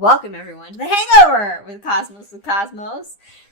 Welcome everyone to the Hangover with Cosmos,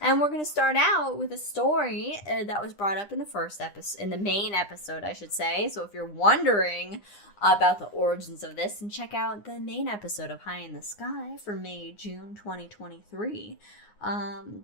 and we're going to start out with a story that was brought up in the first episode, in the main episode, I should say. So if you're wondering about the origins of this, then check out the main episode of High in the Sky for May-June 2023.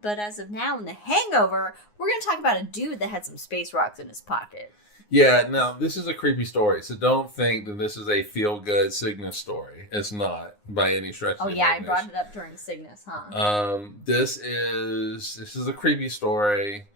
But as of now, in the Hangover, we're going to talk about a dude that had some space rocks in his pocket. Yeah, no, this is a creepy story, so don't think that this is a feel-good Cygnus story. It's not, by any stretch of the I brought it up during Cygnus, huh? This is a creepy story.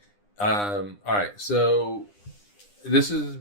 All right, so this is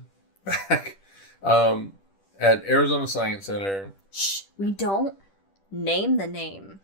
back at Arizona Science Center. Shh, we don't name the name.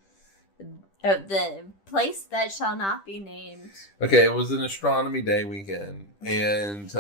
The place that shall not be named. Okay, it was an Astronomy Day weekend, and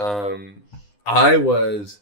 I was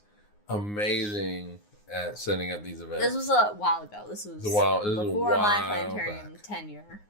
amazing at setting up these events. This was a while ago. This was before my Planetarium tenure.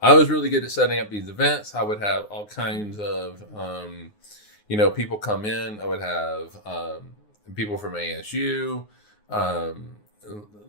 I was really good at setting up these events. I would have all kinds of, people come in. I would have people from ASU,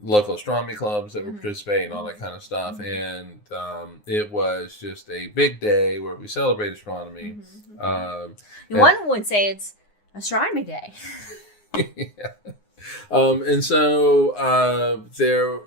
local astronomy clubs that would participate and all that kind of stuff. And it was just a big day where we celebrate astronomy. One would say it's Astronomy Day. Yeah. And so there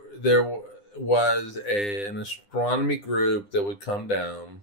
was an astronomy group that would come down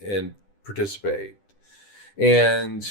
and participate. And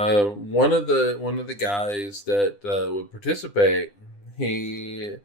one of the guys that would participate, he's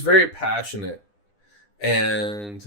very passionate, and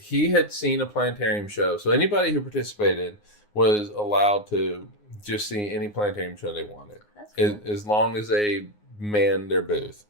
he had seen a planetarium show. So anybody who participated was allowed to just see any planetarium show they wanted. That's cool. As long as they manned their booth.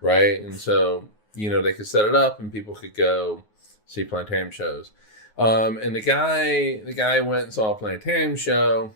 Right? And so, they could set it up and people could go see planetarium shows. And the guy went and saw a planetarium show,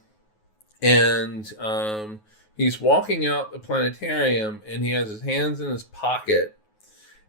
and he's walking out the planetarium and he has his hands in his pocket,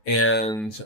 and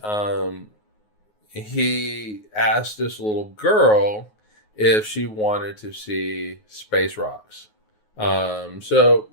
he asked this little girl if she wanted to see space rocks. So,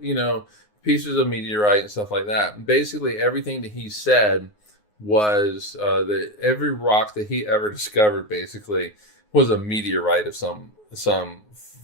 pieces of meteorite and stuff like that. And basically, everything that he said was that every rock that he ever discovered basically was a meteorite of some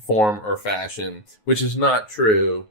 form or fashion, which is not true.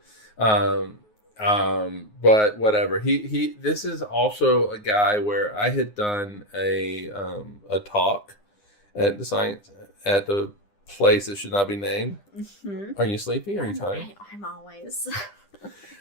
But whatever. This is also a guy where I had done a talk at the place that should not be named. Are you sleepy? Are you tired? I'm always.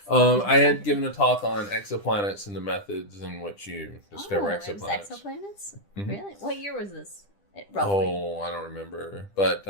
I had given a talk on exoplanets and the methods in which you discover exoplanets. Exoplanets? Really? What year was this? Roughly? Oh, I don't remember. But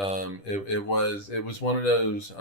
it was one of those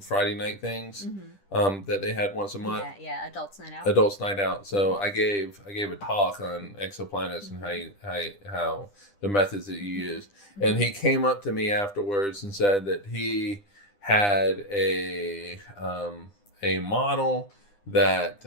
Friday night things. That they had once a month. Yeah, Adults Night Out. Adults Night Out. So I gave a talk on exoplanets and how the methods that you use. And he came up to me afterwards and said that he had a model that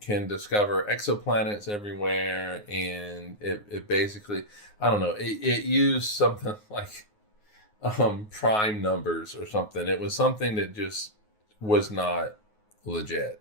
can discover exoplanets everywhere, and it basically, I don't know, it used something like prime numbers or something. It was something that just was not legit.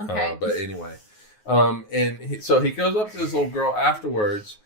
Okay. But anyway, so he goes up to this little girl afterwards,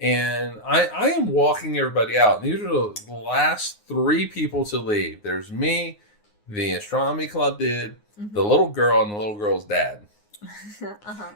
and I am walking everybody out. These are the last three people to leave. There's me, the astronomy club dude, the little girl, and the little girl's dad.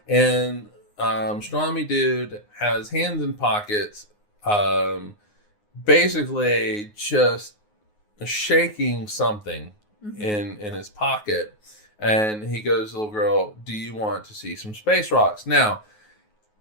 And astronomy dude has hands in pockets, basically just shaking something in his pocket, and he goes to the little girl, "Do you want to see some space rocks?" Now,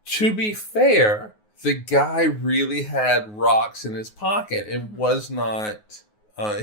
to be fair, the guy really had rocks in his pocket. It was not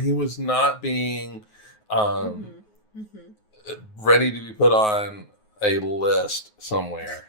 he was not being ready to be put on a list somewhere,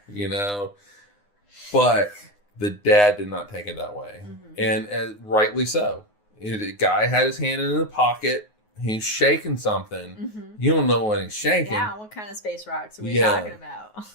but the dad did not take it that way. And rightly so. The guy had his hand in the pocket. He's shaking something. You don't know what he's shaking. Yeah, what kind of space rocks are we talking about?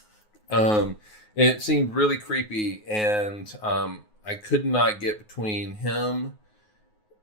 And it seemed really creepy, and I could not get between him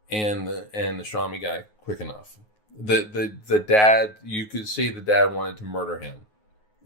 and the astronomy guy quick enough. the dad, you could see the dad wanted to murder him.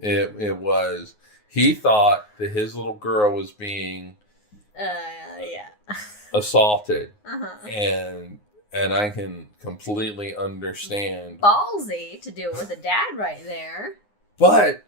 It was, he thought that his little girl was being assaulted, and I can completely understand. Ballsy to do it with a dad right there. But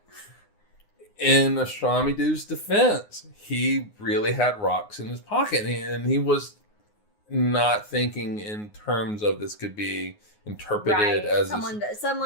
in Astronomy Dude's defense, he really had rocks in his pocket, and he was not thinking in terms of this could be interpreted as someone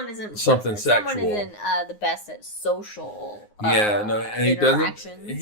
isn't something sexual. Someone isn't the best at social and interactions.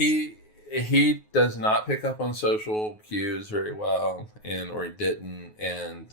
He does not pick up on social cues very well, or he didn't, and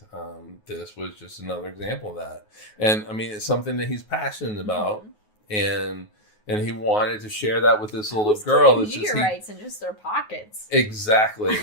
this was just another example of that. And I mean, it's something that he's passionate about, and he wanted to share that with this little girl. Meteorites in just their pockets. Exactly.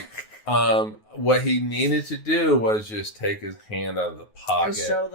What he needed to do was just take his hand out of the pocket and show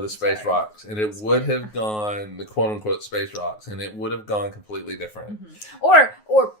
the space rocks. And it would have gone, the quote unquote space rocks, and it would have gone completely different. Or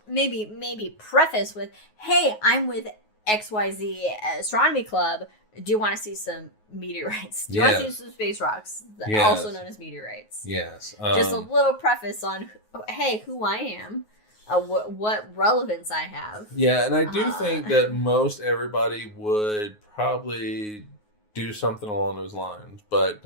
maybe preface with, hey, I'm with XYZ Astronomy Club. Do you want to see some meteorites? Do you want to see some space rocks, also known as meteorites? Yes. Just a little preface on, hey, who I am. What relevance I have. Yeah, and I do think that most everybody would probably do something along those lines, but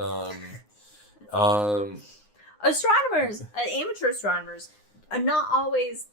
astronomers, amateur astronomers, are not always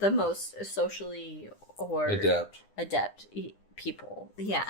the most socially or adept people. Yeah.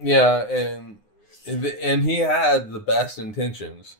Yeah, and he had the best intentions.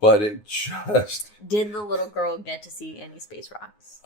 But it just... Did the little girl get to see any space rocks?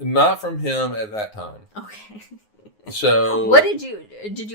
Not from him at that time. Okay. So... What did you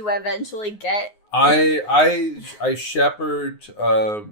eventually get? I shepherd the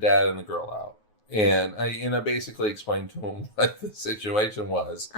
dad and the girl out. And I basically explained to him what the situation was.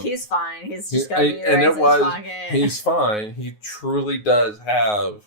He's fine. He's just got meteorites in his pocket. He's fine. He truly does have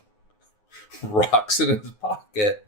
rocks in his pocket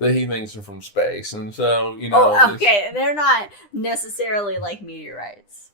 that he thinks are from space, and so they're not necessarily like meteorites.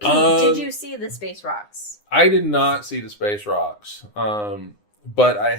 Did you see the space rocks? I did not see the space rocks, but I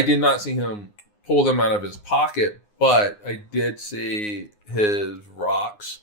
did not see him pull them out of his pocket, but I did see his rocks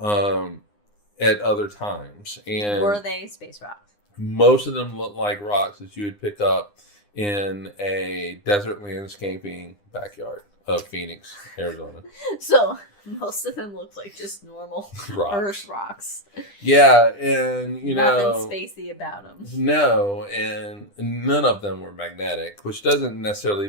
at other times. And were they space rocks? Most of them look like rocks that you would pick up in a desert landscaping backyard of Phoenix, Arizona. So most of them look like just normal Earth rocks. Yeah, and nothing spacey about them. No, and none of them were magnetic, which doesn't necessarily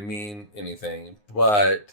mean anything. But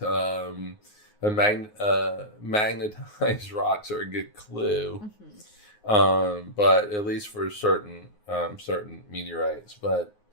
magnetized rocks are a good clue. But at least for certain meteorites,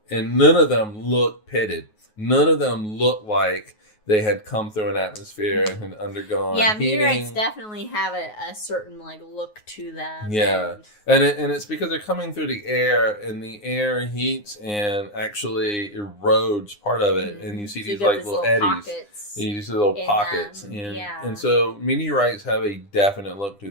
and none of them look pitted. None of them look like they had come through an atmosphere and undergone heating. Meteorites definitely have a certain look to them. Yeah, and it's because they're coming through the air, and the air heats and actually erodes part of it, and you see these little eddies. Pockets. You see little pockets, and so meteorites have a definite look to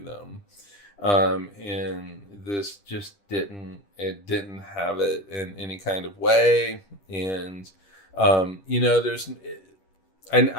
them. And this just didn't have it in any kind of way. And, I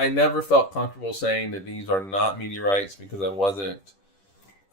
never felt comfortable saying that these are not meteorites because I wasn't,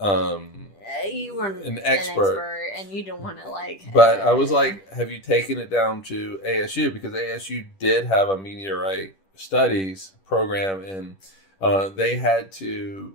you weren't an expert, and you don't want to but I was like, have you taken it down to ASU? Because ASU did have a meteorite studies program, and they had to,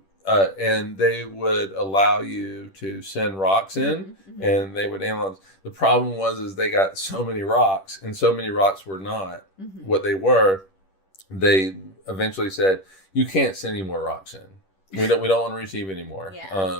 and they would allow you to send rocks in, and they would analyze. The problem was they got so many rocks, and so many rocks were not what they were. They eventually said, "You can't send any more rocks in. We don't want to receive any more." Yeah.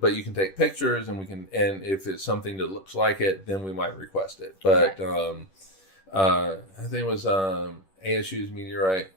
But you can take pictures, and and if it's something that looks like it, then we might request it. But I think it was ASU's meteorite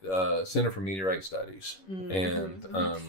Center for Meteorite Studies, and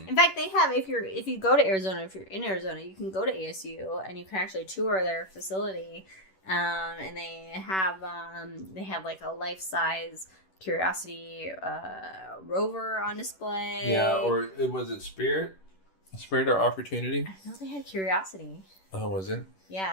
in fact, they have, if you go to Arizona, if you're in Arizona, you can go to ASU and you can actually tour their facility, and they have a life-size Curiosity rover on display. Yeah, or was it Spirit? Spirit or Opportunity? I know they had Curiosity. Oh, was it? Yeah.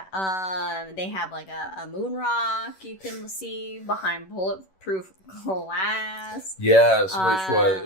They have like a moon rock you can see behind bulletproof glass. Yes,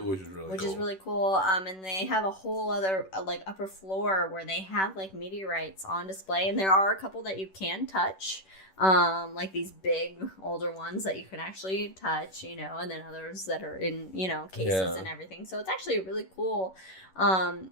which is really which cool. is really cool. And they have a whole other like upper floor where they have like meteorites on display, and there are a couple that you can touch. Like these big older ones that you can actually touch, and then others that are in, cases and everything. So it's actually a really cool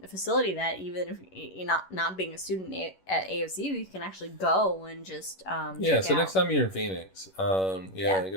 facility that even if you're not being a student at AOCU, you can actually go and just check so out. next time you're in Phoenix, go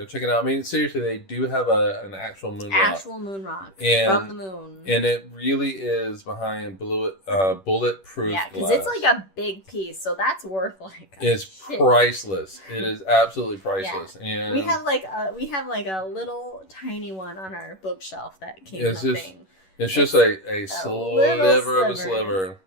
check it out. I mean, seriously, they do have an actual moon rock. Moon rock from the moon. And it really is behind bulletproof glass. Because it's like a big piece, so that's worth like it's priceless. It is absolutely priceless. Yeah. And we have like a little tiny one on our bookshelf that came in a thing. It's just a sliver of a sliver.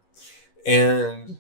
And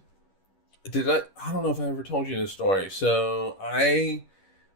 I don't know if I ever told you this story. So I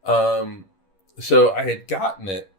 had gotten it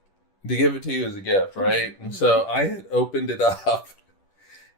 to give it to you as a gift, right? Mm-hmm. And so I had opened it up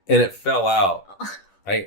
and it fell out. I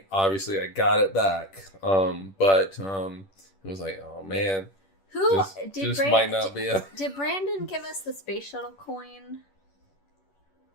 got it back. But it was like, oh man. Might not be Did Brandon give us the space shuttle coin?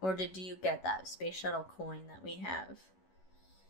Or did you get that space shuttle coin that we have?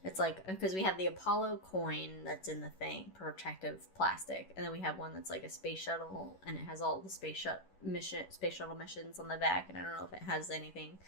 It's like, because we have the Apollo coin that's in the thing, protective plastic. And then we have one that's like a space shuttle, and it has all the space shuttle missions on the back. And I don't know if it has anything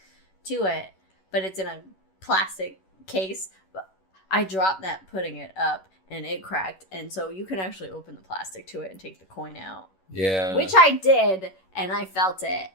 to it, but it's in a plastic case. But I dropped that putting it up, and it cracked. And so you can actually open the plastic to it and take the coin out. Yeah. Which I did, and I felt it.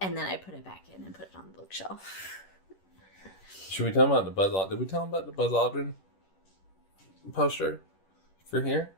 And then I put it back in and put it on the bookshelf. Should we tell them about the Buzz Aldrin? Did we tell them about the Buzz Aldrin poster for here?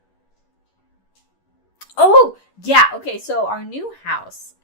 Oh, yeah. Okay, so our new house.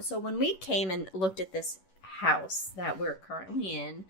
So when we came and looked at this house that we're currently in,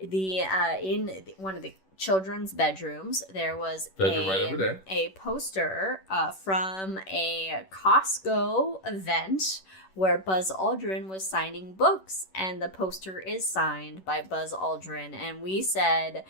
in one of the children's bedrooms, there was a poster from a Costco event where Buzz Aldrin was signing books, and the poster is signed by Buzz Aldrin. And we said,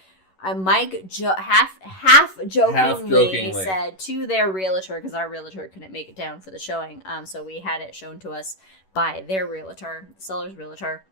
Mike half jokingly said to their realtor, because our realtor couldn't make it down for the showing, so we had it shown to us by their realtor, seller's realtor,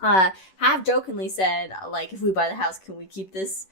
half jokingly said, like, if we buy the house, can we keep this?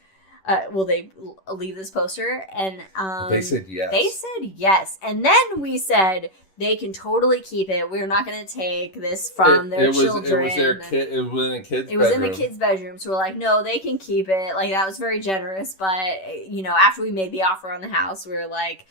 Will they leave this poster? And they said yes. They said yes. And then we said, they can totally keep it. We're not going to take this from their children. It was in a kid's bedroom. It was in the kid's bedroom. So we're like, no, they can keep it. Like, that was very generous. But, after we made the offer on the house, we were like,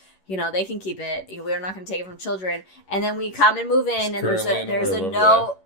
they can keep it. We're not going to take it from children. And then we come and move in, and there's a note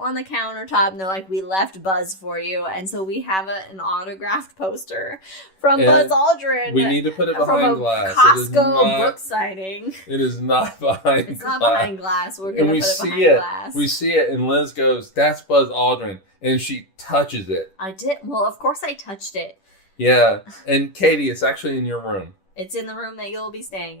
on the countertop, and they're like, we left Buzz for you. And so we have an autographed poster from Buzz Aldrin. We need to put it behind glass. Costco book signing. It is not behind glass. It's not behind glass. We're going to put it behind glass. We see it, and Liz goes, that's Buzz Aldrin. And she touches it. I did. Well, of course I touched it. Yeah. And Katie, it's actually in your room. It's in the room that you'll be staying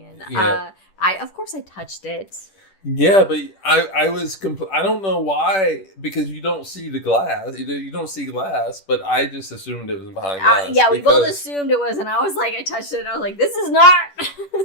in. Yeah. Of course I touched it. Yeah, but I was I don't know why, because you don't see the glass. You don't see glass, but I just assumed it was behind glass. Yeah, we both assumed it was, and I was like, I touched it, and I was like, this is not,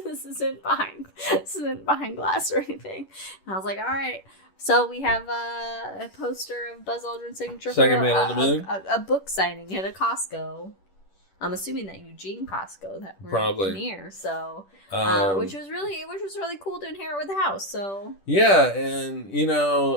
this isn't behind glass or anything. And I was like, all right. So we have a poster of Buzz Aldrin's signature Second Man on the Moon? A book signing at a Costco. I'm assuming that Eugene Costco that we're probably near, so which was really cool to inherit with the house. So yeah, and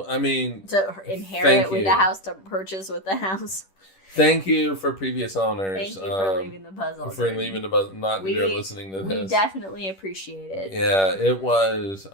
I mean, to inherit with the house, to purchase with the house. Thank you for previous owners. Thank you for leaving the Buzz. For leaving the Buzz. Not that you're listening to this. We definitely appreciate it. Yeah, it was.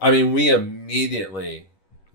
I mean, we immediately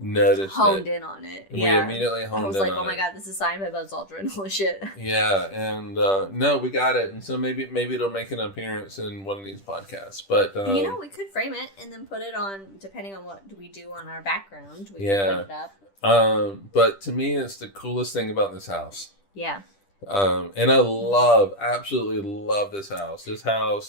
noticed honed in on it. We immediately honed in on it. I was like, oh my god, this is signed by Buzz Aldrin. Holy shit. Yeah, and no, we got it, and so maybe it'll make an appearance in one of these podcasts. But we could frame it and then put it on, depending on what we do on our background. We can put it up. But to me, it's the coolest thing about this house. Yeah. And I absolutely love this house. This house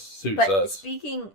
suits us. Speaking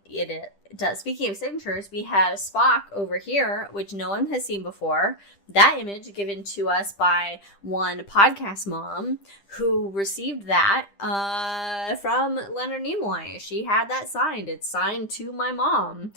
of signatures, we had a Spock over here, which no one has seen before. That image given to us by one podcast mom who received that from Leonard Nimoy. She had that signed. It's signed to my mom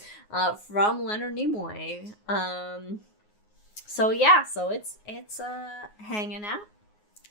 from Leonard Nimoy. So it's hanging out.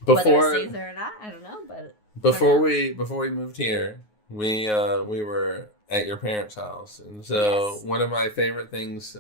Whether it stays there or not, I don't know. But before we moved here, we were at your parents' house, and so one of my favorite things,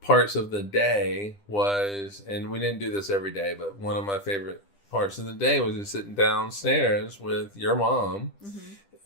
parts of the day was, and we didn't do this every day, but one of my favorite parts of the day was just sitting downstairs with your mom,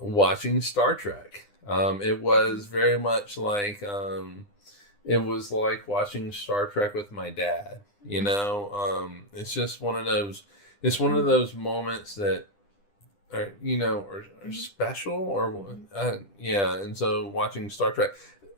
watching Star Trek. It was very much like it was like watching Star Trek with my dad. It's just one of those. It's one of those moments that are special, or And so watching Star Trek,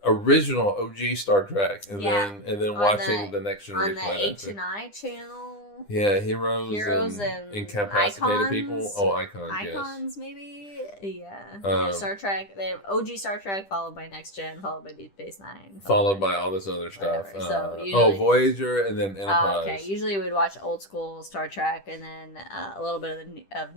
original OG Star Trek, and then watching the Next Generation on the H&I channel. Yeah, heroes and incapacitated people. Oh, icons, maybe. Yeah. Star Trek. They have OG Star Trek, followed by Next Gen, followed by Deep Space Nine, followed by all this other stuff. Voyager, and then Enterprise. Okay. Usually we'd watch old school Star Trek, and then a little bit of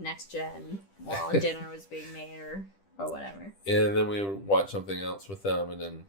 Next Gen while dinner was being made, or whatever. And then we would watch something else with them, and then.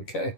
Okay.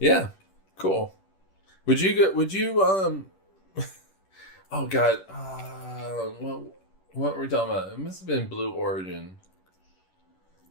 Yeah, cool. Would you oh God, what were we talking about? It must have been Blue Origin.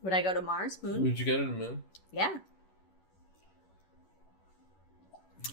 Would I go to Mars, Moon? Would you go to the moon? Yeah.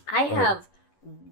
I have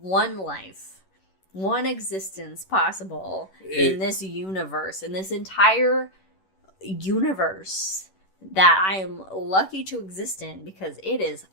one life, one existence possible in this universe, in this entire universe that I am lucky to exist in, because it is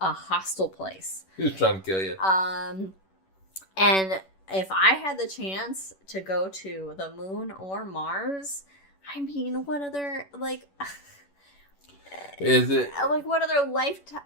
a hostile place. Who's trying to kill you? And if I had the chance to go to the moon or Mars, I mean, what other, is it what other lifetime,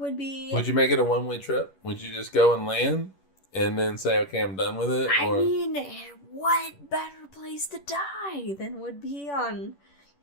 would be. Would you make it a one-way trip? Would you just go and land and then say, okay, I'm done with it? I mean, what better place to die than would be on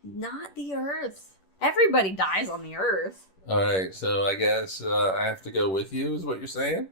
not the Earth? Everybody dies on the Earth. All right, so I guess I have to go with you, is what you're saying?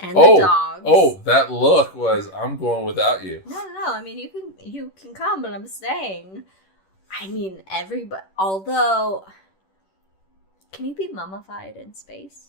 And the dogs. Oh, that look was, I'm going without you. No. I mean, you can come, but I'm saying, I mean, everybody. Although, can you be mummified in space?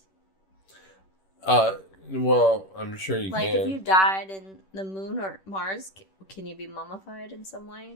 Well, I'm sure you can. If you died in the moon or Mars, can you be mummified in some way?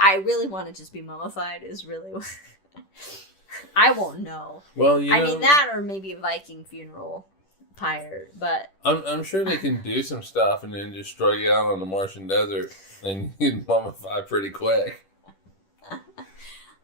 I really want to just be mummified. Is really. I won't know. Well, I mean that, or maybe a Viking funeral pyre, but I'm sure they can do some stuff and then just throw you out on the Martian desert and you'd mummify pretty quick.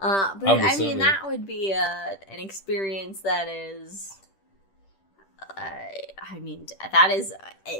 But I mean that would be an experience that is. I mean,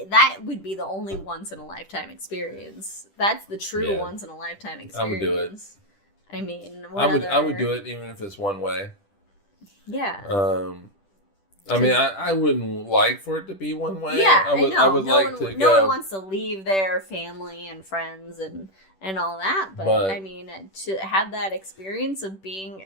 that would be the only once in a lifetime experience. That's the true once in a lifetime experience. I would do it. I mean, I would do it even if it's one way. Yeah. I mean, I wouldn't like for it to be one way. Yeah, I would like to go. No one wants to leave their family and friends and all that, but I mean, to have that experience of being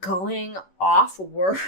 going off world,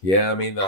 Yeah, I mean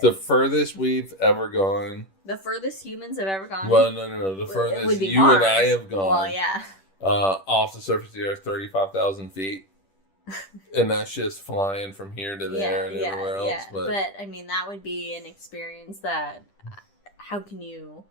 the furthest we've ever gone. The furthest humans have ever gone. Well, no. The furthest you Mars. And I have gone. Well, yeah. Off the surface of the Earth, 35,000 feet, and that's just flying from here to there and everywhere else. Yeah. But I mean, that would be an experience that. How can you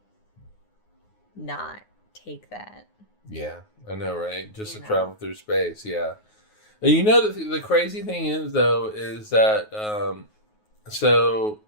not take that? Yeah, I know, right? Just to travel through space, yeah. And you know, the crazy thing is, though, is that so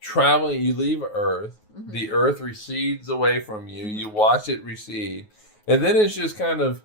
traveling, you leave Earth, the Earth recedes away from you, you watch it recede, and then it's just kind of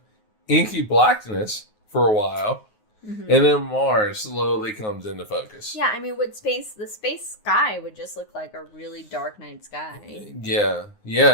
inky blackness for a while, and then Mars slowly comes into focus. Yeah, I mean, the space sky would just look like a really dark night sky. Yeah,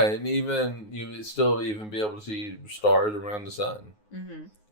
and even you would still even be able to see stars around the sun.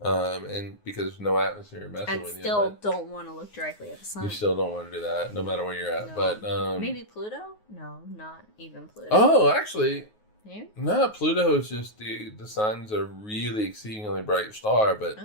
and because there's no atmosphere messing with you. I still don't want to look directly at the sun. You still don't want to do that, no matter where you're at. No. But maybe Pluto? No, not even Pluto. Oh, actually, yeah? No. Pluto is just the sun's a really exceedingly bright star, but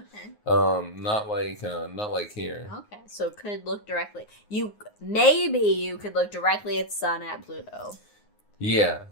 not like here. Okay, so could look directly. You could look directly at the sun at Pluto. Yeah.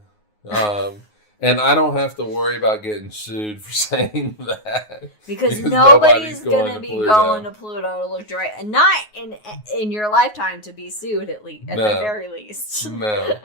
And I don't have to worry about getting sued for saying that. Because nobody's going to be going to Pluto to look direct. And not in your lifetime to be sued, at the very least. No.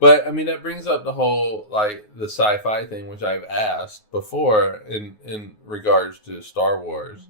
But, I mean, that brings up the whole, like, the sci-fi thing, which I've asked before in regards to Star Wars.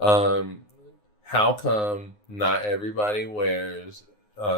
Mm-hmm. How come not everybody wears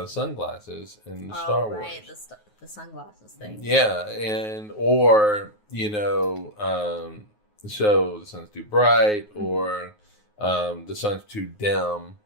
sunglasses in Star Wars? Right, the sunglasses thing. Yeah, or so the sun's too bright, or the sun's too dim.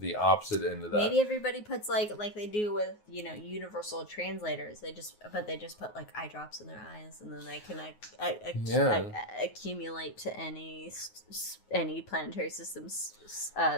The opposite end of that. Maybe everybody puts like they do with universal translators. They just put like eye drops in their eyes, and then they can accumulate to any planetary system's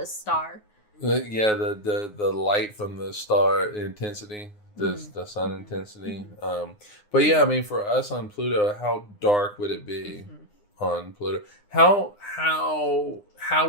star. The light from the star intensity, the sun intensity. But yeah, I mean, for us on Pluto, how dark would it be on Pluto? How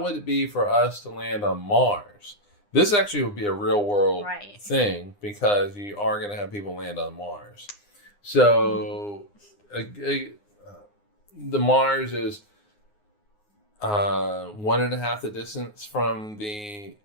would it be for us to land on Mars? This actually would be a real world thing, because you are going to have people land on Mars. So the Mars is 1.5 the distance from the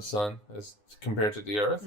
sun as compared to the Earth.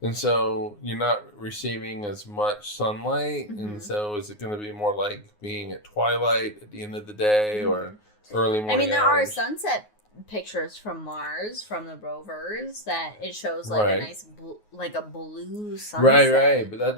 And so you're not receiving as much sunlight. And so is it going to be more like being at twilight at the end of the day or early morning? I mean, there are sunset pictures from Mars from the rovers that it shows like a nice a blue sunset. Right, but that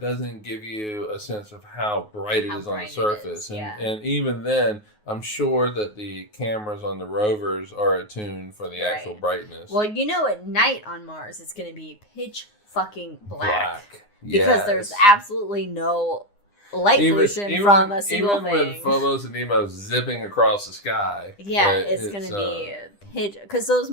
doesn't give you a sense of how bright it is on the surface. And even then, I'm sure that the cameras on the rovers are attuned for the actual brightness. Well, at night on Mars, it's going to be pitch fucking black. Because there's absolutely no light pollution from a single thing. Even with Phobos and Deimos zipping across the sky. Yeah, it's going to be pitch. Because those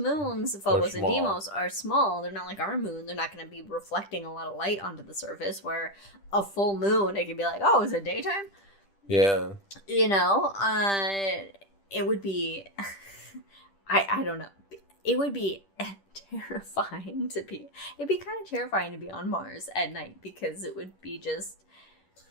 moons, Phobos and Deimos, are small. They're not like our moon. They're not going to be reflecting a lot of light onto the surface, where a full moon, it could be like, oh, is it daytime? Yeah. It would be, I don't know. It would be terrifying it'd be kind of terrifying to be on Mars at night, because it would be just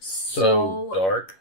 so dark.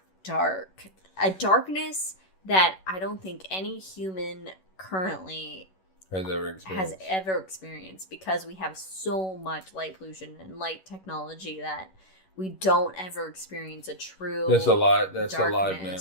A darkness that I don't think any human currently has ever experienced, because we have so much light pollution and light technology that we don't ever experience a true That's alive now. That's alive now.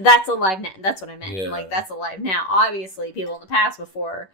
That's what I meant. Yeah. Like, that's alive now. Obviously, people in the past, before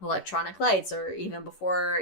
electronic lights, or even before,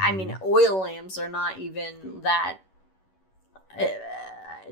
I mean, oil lamps are not even that,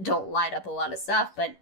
don't light up a lot of stuff, but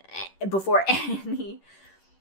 before any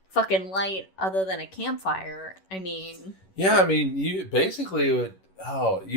fucking light other than a campfire, I mean... Yeah, I mean, you basically you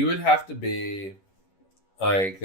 would have to be like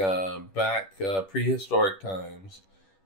back prehistoric times,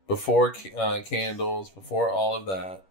before candles, before all of that.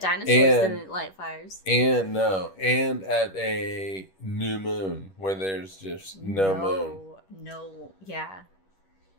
Dinosaurs didn't light fires. And at a new moon where there's just no moon. No, yeah.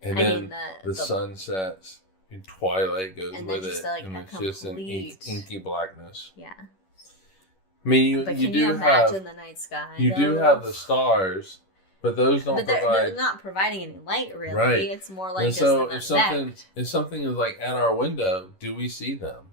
And then the sun sets and twilight goes with it, and it's just an inky blackness. Yeah. I mean, but can you imagine the night sky? You do have the stars. But those don't provide. They're not providing any light, really. Right. It's more like just so an if something is like at our window, do we see them?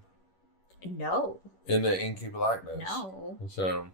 No. In the inky blackness. No. So,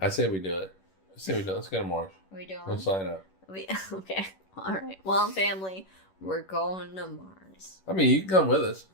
I say we do it. Let's go to Mars. We doing? Let's sign up. Okay. All right. Well, family, we're going to Mars. I mean, you can come with us.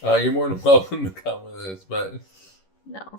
You're more than welcome to come with us, but... No.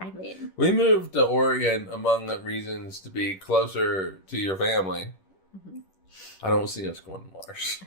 I mean, we moved to Oregon among the reasons to be closer to your family. I don't see us going to Mars.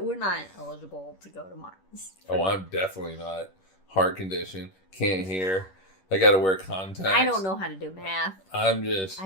We're not eligible to go to Mars. Oh, I'm definitely not. Heart condition, can't hear. I got to wear contacts. I don't know how to do math. I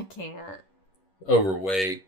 can't. Overweight.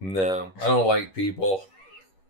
No, I don't like people.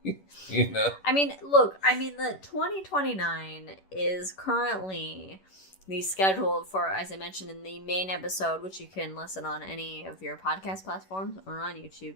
I mean, look, the 2029 is currently the schedule for, as I mentioned in the main episode, which you can listen on any of your podcast platforms or on YouTube.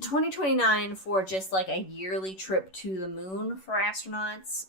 2029 for just like a yearly trip to the moon for astronauts.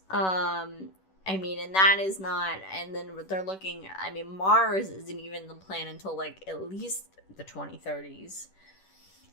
And that is not, and then they're looking, Mars isn't even the plan until like at least the 2030s.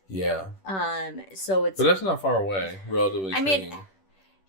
Yeah. So it's... But that's not far away, relatively speaking.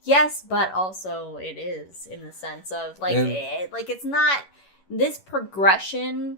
Yes, but also it is in the sense of it's not this progression.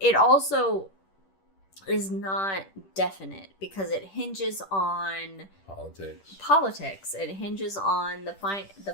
It also is not definite because it hinges on politics. It hinges on the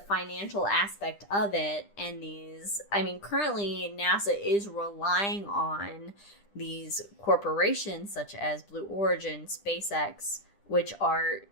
financial aspect of it, and currently NASA is relying on these corporations such as Blue Origin, SpaceX, which are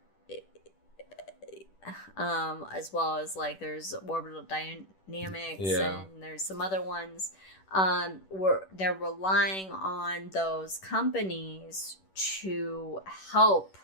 as well as like there's Orbital Dynamics and there's some other ones. They're relying on those companies to help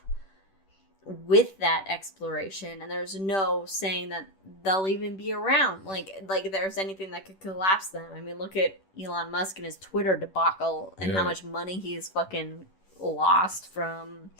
with that exploration, and there's no saying that they'll even be around. Like there's anything that could collapse them. Look at Elon Musk and his Twitter debacle and how much money he's fucking lost from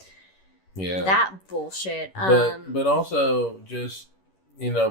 that bullshit. But also just,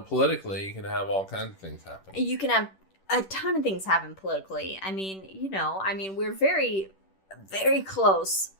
politically, you can have all kinds of things happen. You can have a ton of things happen politically. We're very, very close,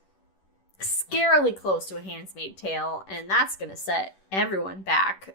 scarily close to a Handmaid's Tale, and that's going to set everyone back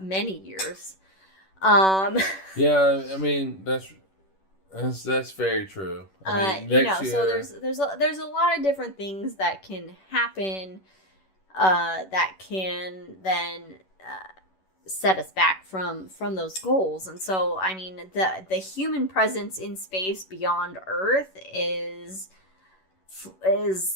many years. Yeah, that's very true. Next year... So there's a lot of different things that can happen that can then set us back from those goals. And so the human presence in space beyond Earth is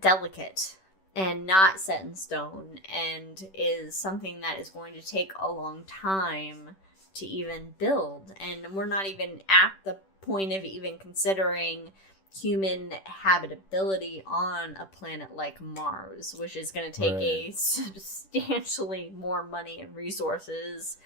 delicate and not set in stone, and is something that is going to take a long time to even build. And we're not even at the point of even considering human habitability on a planet like Mars, which is going to take a substantially more money and resources.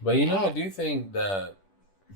But I do think that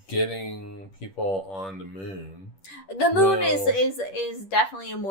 getting people on the moon... The moon is definitely an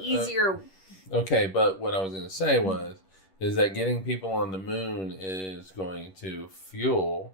easier... Okay, but what I was going to say is that getting people on the moon is going to fuel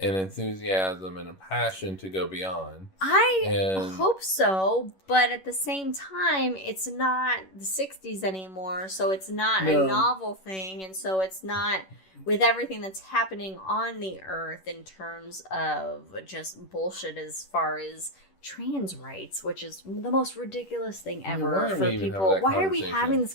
an enthusiasm and a passion to go beyond. I hope so, but at the same time, it's not the 60s anymore, so it's not a novel thing, and so it's not with everything that's happening on the Earth in terms of just bullshit as far as trans rights, which is the most ridiculous thing ever for people. Why are we having this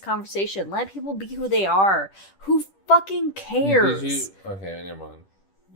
conversation? Let people be who they are. Who fucking cares? Okay, never mind.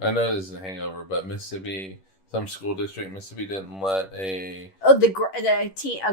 I know this is a hangover, but some school district, Mississippi didn't let a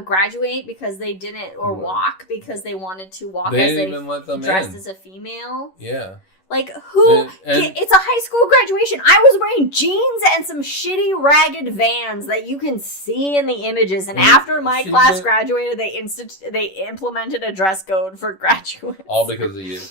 graduate because they didn't, or walk because they wanted to walk they didn't even let them dressed in. As a female. Yeah. Like, who? It's a high school graduation. I was wearing jeans and some shitty ragged Vans that you can see in the images. And after my class graduated, they implemented a dress code for graduates. All because of you.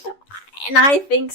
And I think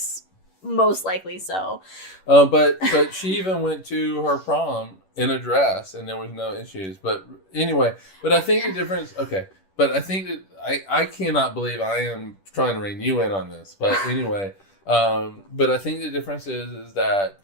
most likely so. But she even went to her prom in a dress, and there was no issues. But anyway, I think the difference. Okay, but I think that I cannot believe I am trying to rein you in on this. But anyway. But I think the difference is that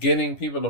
getting people to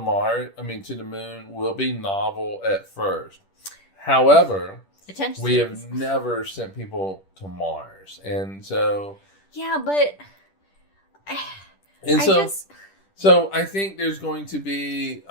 to the moon will be novel at first. However, we have never sent people to Mars, and so so I think there's going to be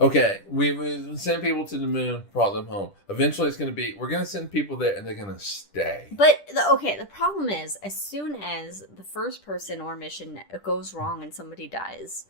okay, we sent people to the moon, brought them home. Eventually we're going to send people there and they're going to stay. But, the problem is, as soon as the first person or mission goes wrong and somebody dies,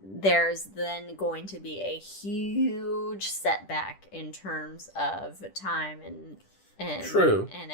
there's then going to be a huge setback in terms of time and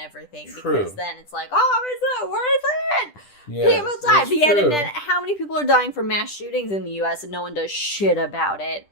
everything. True. Because then it's like, it's not worth it. Yes, people die. And then how many people are dying from mass shootings in the U.S. and no one does shit about it?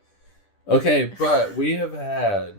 Okay, but we have had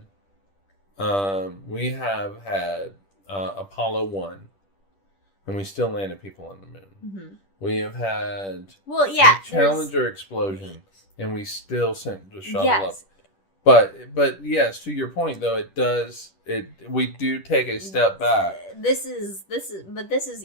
Apollo 1, and we still landed people on the moon. Mm-hmm. We have had the Challenger explosion, and we still sent the shuttle up. Yes. But yes, to your point though, we do take a step back. This is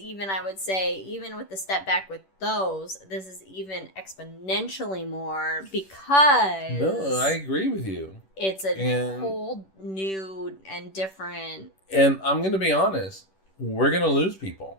even, I would say, even with the step back with those, this is even exponentially more because No, I agree with you. It's a whole new and different. And I'm going to be honest, we're going to lose people.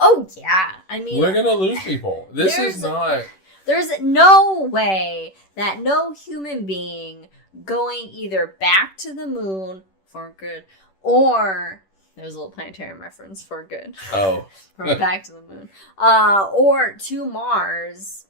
Oh yeah, I mean, we're going to lose people. This is not. There's no way that no human being going either back to the moon for good, or there's a little Planetarium reference for good. Oh. From back to the moon. Or to Mars,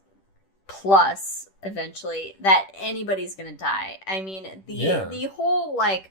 plus eventually, that anybody's gonna die. I mean, the whole like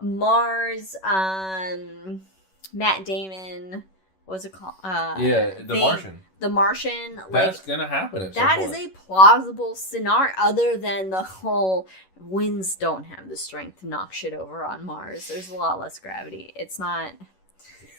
Mars, Matt Damon, what's it called? The Martian. The Martian. That's gonna happen at some That point. is a plausible scenario, other than the whole winds don't have the strength to knock shit over on Mars. There's a lot less gravity. It's not.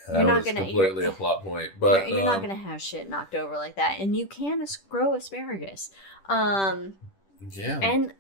That was completely a plot point, but you're not gonna have shit knocked over like that, and you can grow asparagus. And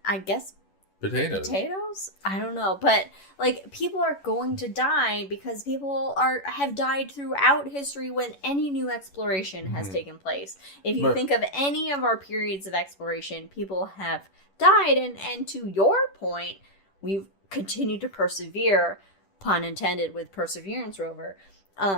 I guess potatoes. I don't know, but like people are going to die because people have died throughout history when any new exploration has taken place. If you think of any of our periods of exploration, people have died, and to your point, we've continued to persevere, pun intended, with Perseverance rover.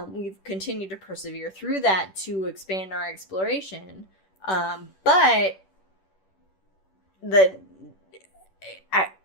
We've continued to persevere through that to expand our exploration. But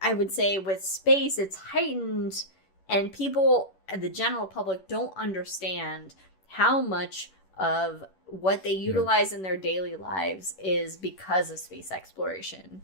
I would say with space, it's heightened, and people, the general public, don't understand how much of what they utilize in their daily lives is because of space exploration.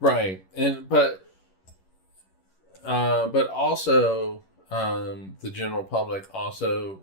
Right, but also the general public also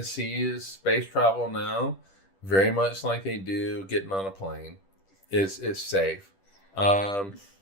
sees space travel now very much like they do getting on a plane. It's safe.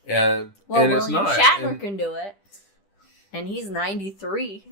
And it's not. Shatner can do it, and he's 93.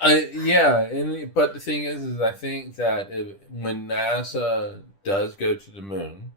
But the thing is I think that when NASA does go to the moon,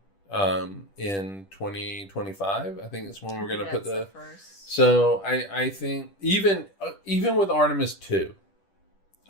in 2025, I think it's when we're going to put the first. So I think even with Artemis 2,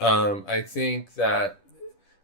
I think that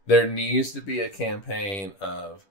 there needs to be a campaign of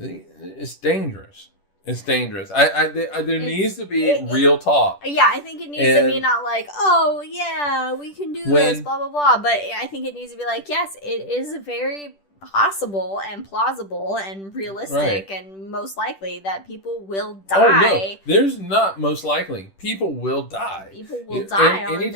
it's dangerous. It's dangerous. There needs to be real talk. Yeah, I think it needs to be not like, oh yeah, we can do this, blah blah blah. But I think it needs to be like, yes, it is very possible and plausible and realistic and most likely that people will die. Oh, no. There's not most likely. People will die. People will die on this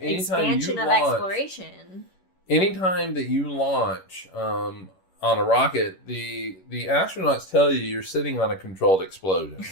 expansion of exploration. Anytime that you launch on a rocket, the astronauts tell you you're sitting on a controlled explosion.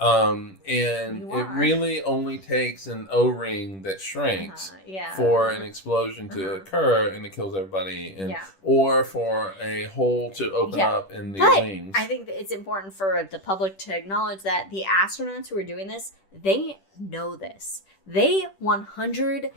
And it really only takes an O-ring that shrinks for an explosion to occur, and it kills everybody, or for a hole to open up in the wings. I think that it's important for the public to acknowledge that the astronauts who are doing this, they know this. They 100%,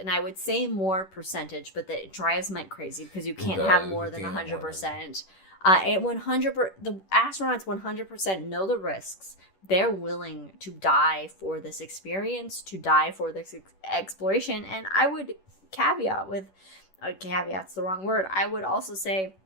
and I would say more percentage, but that drives me crazy because you can't have more than 100%. The astronauts 100% know the risks. They're willing to die for this experience, to die for this exploration. And I would caveat's the wrong word. I would also say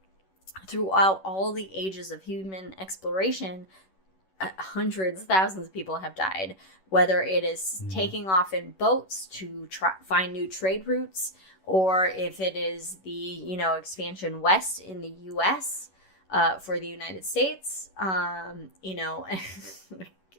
throughout all the ages of human exploration, hundreds, thousands of people have died. Whether it is taking off in boats to find new trade routes, or if it is the expansion west in the U.S., for the United States,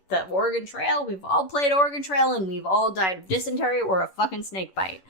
the Oregon Trail. We've all played Oregon Trail, and we've all died of dysentery or a fucking snake bite.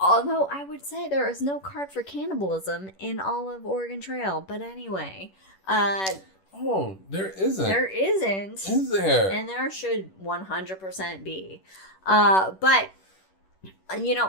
Although I would say there is no card for cannibalism in all of Oregon Trail. But anyway, oh, there isn't. There isn't. Is there? And there should 100% be. But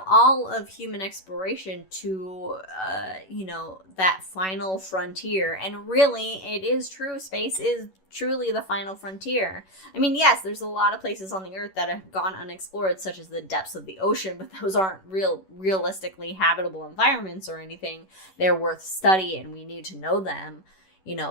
all of human exploration to, that final frontier. And really, it is true. Space is truly the final frontier. I mean, yes, there's a lot of places on the Earth that have gone unexplored, such as the depths of the ocean, but those aren't realistically habitable environments or anything. They're worth study, and we need to know them.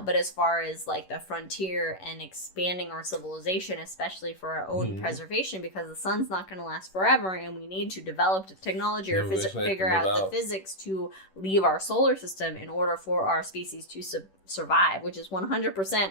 But as far as like the frontier and expanding our civilization, especially for our own preservation, because the sun's not going to last forever, and we need to develop the technology or figure out the physics to leave our solar system in order for our species to survive, which is 100%.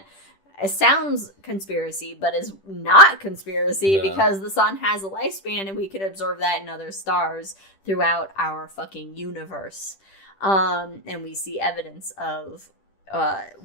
It sounds conspiracy, but is not conspiracy because the sun has a lifespan, and we can observe that in other stars throughout our fucking universe. And we see evidence of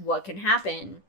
what can happen,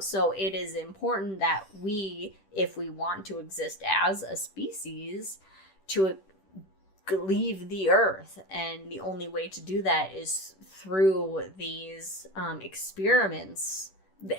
so it is important that we, if we want to exist as a species, to leave the Earth. And the only way to do that is through these experiments.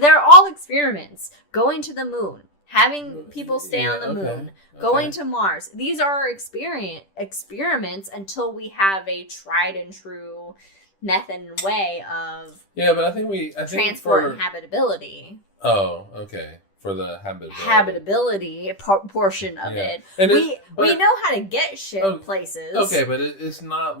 They're all experiments. Going to the moon, having people stay on the moon, going to Mars. These are experiments until we have a tried and true method and way of but I think transport and habitability. Oh, okay. For the habitability portion of it. And we know how to get shit places. Okay, but it's not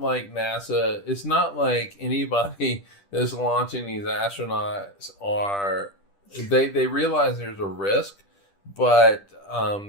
like NASA. It's not like anybody that's launching these astronauts they realize there's a risk, but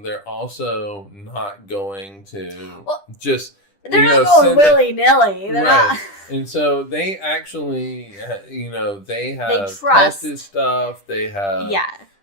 they're also not going to just... They're not going willy-nilly. They're not. And so they actually, they have tested stuff. They have, they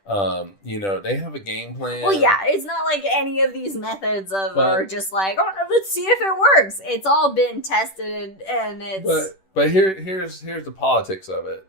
have a game plan. Well, yeah, it's not like any of these methods are just like, let's see if it works. It's all been tested, and it's... But here's the politics of it.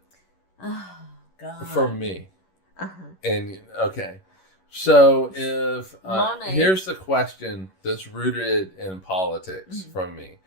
Oh, God. From me. And, okay. So if here's the question that's rooted in politics from me.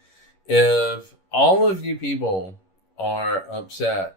If all of you people are upset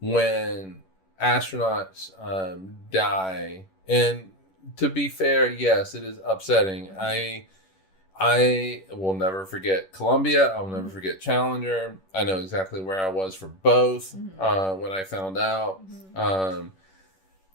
when astronauts die, and to be fair, yes, it is upsetting. I will never forget Columbia. I will never forget Challenger. I know exactly where I was for both when I found out.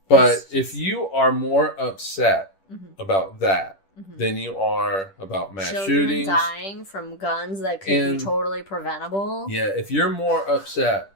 But if you are more upset about that than you are about mass shootings, dying from guns that could be totally preventable. Yeah, if you're more upset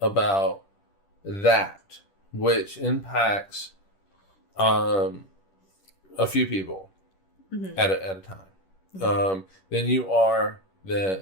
about that, which impacts a few people at a time, than you are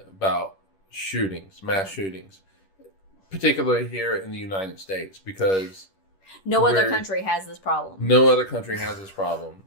about shootings, mass shootings, particularly here in the United States, because... No other country has this problem. No other country has this problem.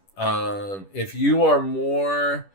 If you are more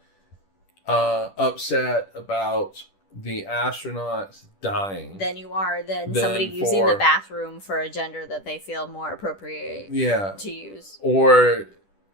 upset about the astronauts dying than you are than somebody using the bathroom for a gender that they feel more appropriate to use. Or,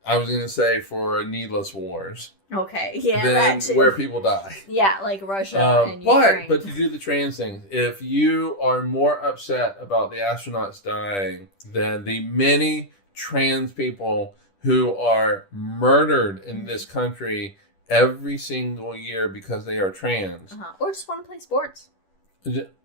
I was going to say, for needless wars. Okay, yeah, that too. Where people die. Yeah, like Russia and Ukraine. But to do the trans thing, if you are more upset about the astronauts dying than the many trans people who are murdered in this country every single year because they are trans. Or just want to play sports.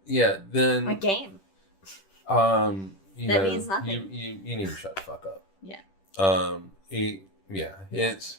Yeah, then... A game. That means nothing. You need to shut the fuck up. Yeah. It's...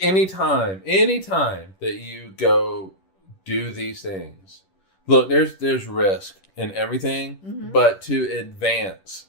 anytime that you go do these things, look, there's risk in everything, but to advance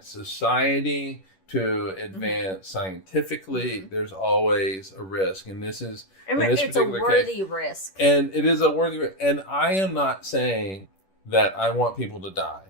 society, to advance scientifically, there's always a risk, and this is it's a worthy risk, and it is a worthy risk. And I am not saying that I want people to die.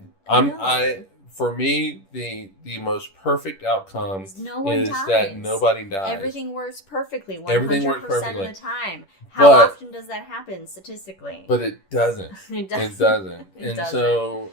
For me, the most perfect outcome is that nobody dies. Everything works perfectly 100% of the time. How often does that happen statistically? But it doesn't. It doesn't. So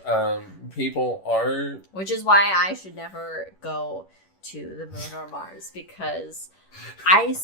people are... Which is why I should never go to the moon or Mars, because I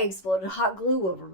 exploded hot glue over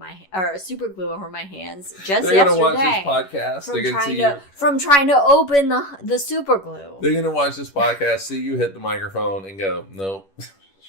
super glue over my hands just yesterday. They're going to watch this podcast. They're going to see you. From trying to open the super glue. They're going to watch this podcast, see you hit the microphone and go, nope,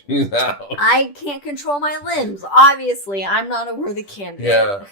She's out. I can't control my limbs. Obviously, I'm not a worthy candidate. Yeah.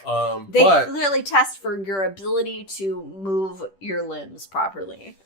They but clearly test for your ability to move your limbs properly.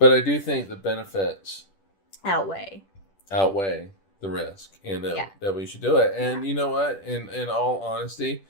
I do think the benefits Outweigh the risk, and that we should do it. And you know what? In all honesty,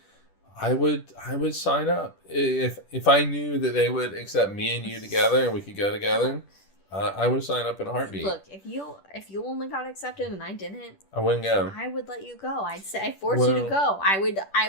I would sign up if I knew that they would accept me and you together and we could go together. I would sign up in a heartbeat. Look, if you only got accepted and I didn't, I wouldn't go. I would let you go. I'd say I force you to go. I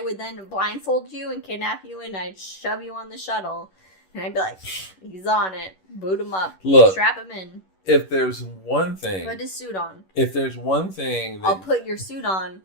would then blindfold you and kidnap you, and I'd shove you on the shuttle, and I'd be like, he's on it. Boot him up. Look, strap him in. If there's one thing, put his suit on. If there's one thing, I'll put your suit on.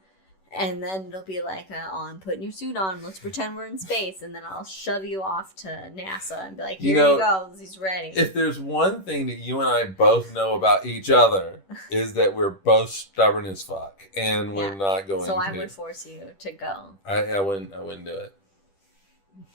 And then they'll be like, oh, I'm putting your suit on. Let's pretend we're in space. And then I'll shove you off to NASA and be like, here he goes. He's ready. If there's one thing that you and I both know about each other is that we're both stubborn as fuck. And we're not going to. So I would force you to go. I wouldn't do it.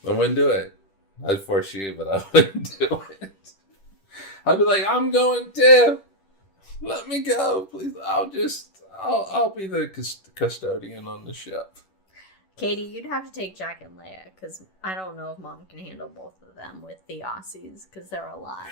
I wouldn't do it. I'd force you, but I wouldn't do it. I'd be like, I'm going too. Let me go, please. I'll be the custodian on the ship. Katie, you'd have to take Jack and Leia, because I don't know if Mom can handle both of them with the Aussies, because they're a lot.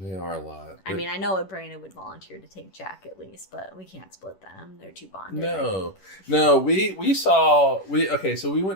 They are a lot. I mean, I know Brandon would volunteer to take Jack at least, but we can't split them. They're too bonded. No. We went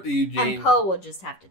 to Eugene. And Poe will just have to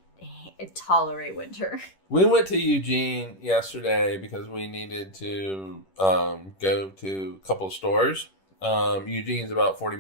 tolerate winter. We went to Eugene yesterday because we needed to go to a couple of stores. Eugene's about 45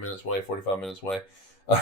minutes away.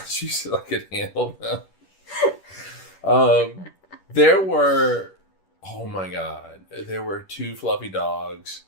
She said I could handle them. There were 2 fluffy dogs.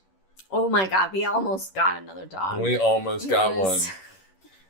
Oh my God, we almost got another dog. We almost got one.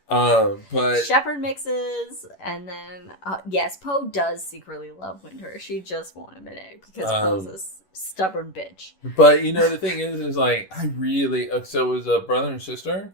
But shepherd mixes, and then yes, Poe does secretly love winter. She just won't admit it because Poe's a stubborn bitch. But the thing is like I really so it was a brother and sister.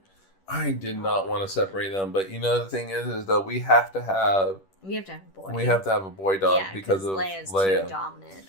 I did not want to separate them, but the thing is though we have to have a boy. We have to have a boy dog because of Leia's Leia. too dominant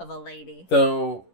of a lady. So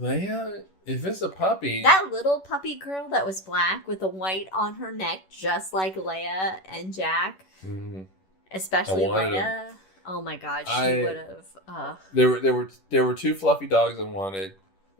Leia, if it's a puppy, that little puppy girl that was black with a white on her neck, just like Leia and Jack, especially Leia. Oh my God, she would have. There were 2 fluffy dogs I wanted.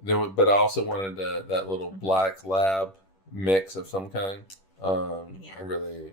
But I also wanted that little black lab mix of some kind. I really.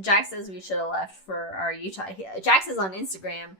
Jack says we should have left for our Utah. Jack says on Instagram,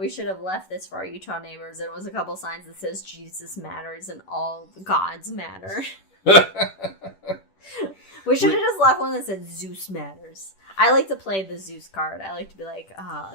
we should have left this for our Utah neighbors. There was a couple signs that says Jesus matters and all gods matter. We should have just left one that said Zeus matters. I like to play the Zeus card. I like to be like,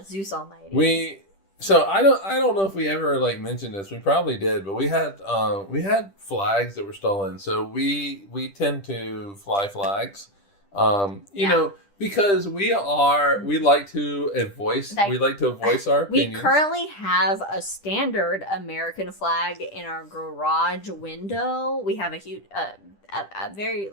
Zeus Almighty. So I don't know if we ever mentioned this. We probably did, but we had flags that were stolen. So we tend to fly flags. You know, because we like to voice our opinions. We currently have a standard American flag in our garage window. We have a huge, a very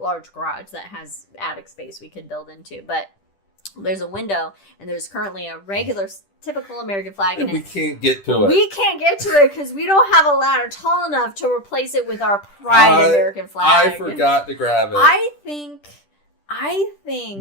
large garage that has attic space we could build into, but there's a window and there's currently a regular typical American flag and in we can't get to it. We can't get to it because we don't have a ladder tall enough to replace it with our pride American flag. I forgot to grab it. I think.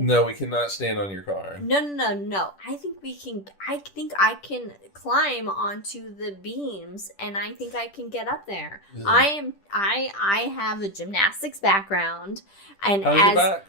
No, we cannot stand on your car. No. I think we can. I think I can climb onto the beams, and I think I can get up there. Yeah. I have a gymnastics background, and how's your back?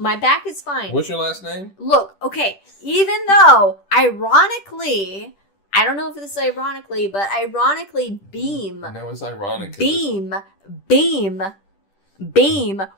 My back is fine. What's your last name? Look, okay. Even though, ironically, I don't know if this is ironically, but ironically, beam. I know it's ironic. Beam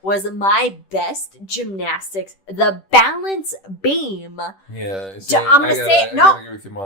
was my best gymnastics. The balance beam. Yeah. I'm going to say it. No.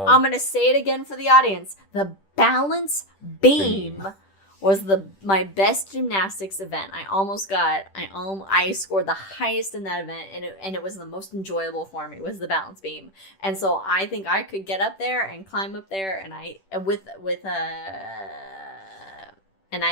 I'm going to say it again for the audience. The balance beam was my best gymnastics event. I scored the highest in that event, and it was the most enjoyable for me. Was the balance beam, and so I think I could get up there and climb up there, and I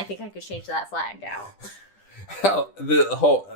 think I could change that flag out. the whole.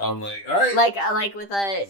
I'm like, all right. Like with I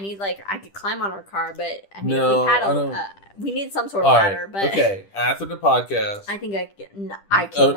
need I could climb on our car, but I mean, No, if we had I don't. we need some sort of ladder. But okay, after the podcast, I think I cannot do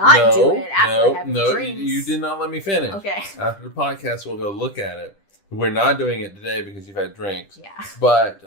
it after having no, drinks. you did not let me finish. Okay. After the podcast, we'll go look at it. We're not doing it today because you've had drinks. Yeah. But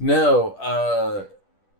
no,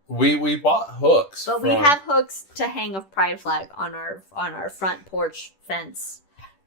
we bought hooks. But we have hooks to hang a pride flag on our front porch fence.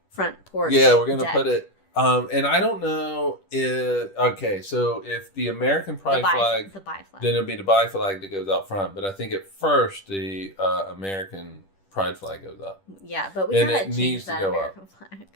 Front porch. Yeah, we're gonna deck. put it. And I don't know if so if the American pride flag, then it'll be the bi flag that goes out front. But I think at first the American pride flag goes up. Yeah, but we gotta change that American flag.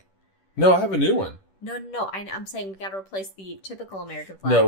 No, I have a new one. No. I'm saying we gotta replace the typical American flag. No,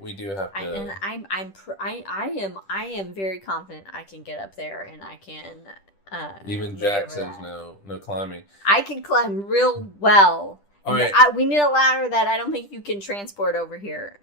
we do have to. I am very confident I can get up there and I can. Even Jack says no climbing. I can climb real well. All right. We need a ladder that I don't think you can transport over here.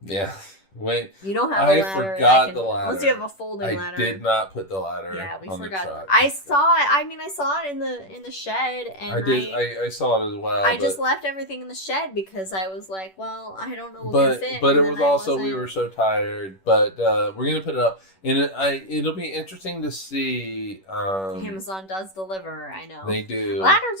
Yeah. Wait. You don't have a ladder. I forgot the ladder. Unless you have a folding ladder. I did not put the ladder. Yeah, we on forgot. The truck. I saw it. I mean, I saw it in the shed, and I saw it as well. I just left everything in the shed because I was like, well, I don't know what will fit. But it was also we were so tired. But we're gonna put it up, and it'll be interesting to see. Amazon does deliver. I know they do. Ladders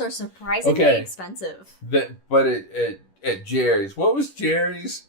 are surprisingly expensive. But at Jerry's. What's Jerry's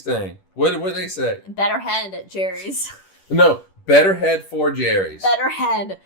thing? What did they say? Better head at Jerry's. No, better head for Jerry's. Better head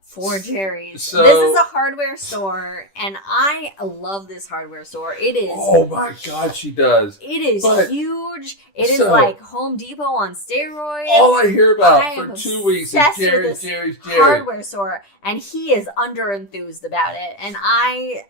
for Jerry's. So, this is a hardware store, and I love this hardware store. It is. Oh my God, she does. It is huge. It is like Home Depot on steroids. All I hear about for 2 weeks is Jerry's. Hardware store, and he is under enthused about it, and I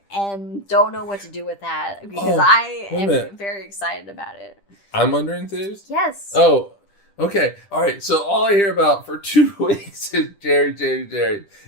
don't know what to do with that because I am very excited about it. I'm under enthused? Yes. Oh. Okay, all right. So all I hear about for 2 weeks is Jerry,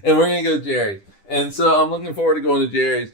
and we're gonna go Jerry. And so I'm looking forward to going to Jerry's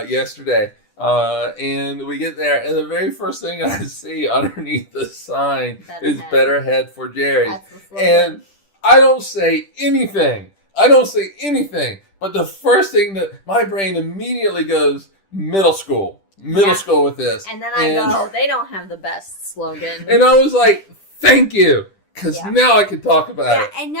yesterday. And we get there, and the very first thing I see underneath the sign is "Better Head for Jerry's," and I don't say anything. But the first thing that my brain immediately goes middle school with this. And then I go, they don't have the best slogan. And I was like, thank you, because now I can talk about it. And now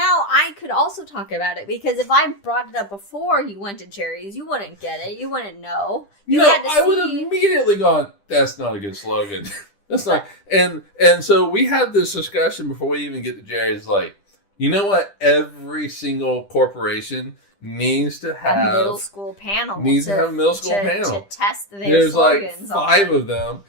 I could also talk about it, because if I brought it up before you went to Jerry's, you wouldn't get it. You wouldn't know. I would have immediately gone, that's not a good slogan. That's not. And so we had this discussion before we even get to Jerry's, like, you know what? Every single corporation needs to have a middle school panel. To test their There's slogans. Like 5 of them,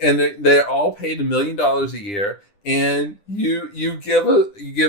and they're all paid $1 million a year. And you give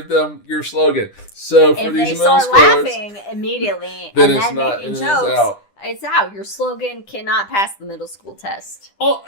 them your slogan. So for these middle schoolers, if they start laughing immediately and then making jokes, it's out. Your slogan cannot pass the middle school test. All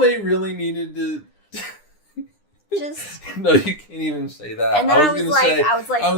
they really needed to. No, you can't even say that. And then I was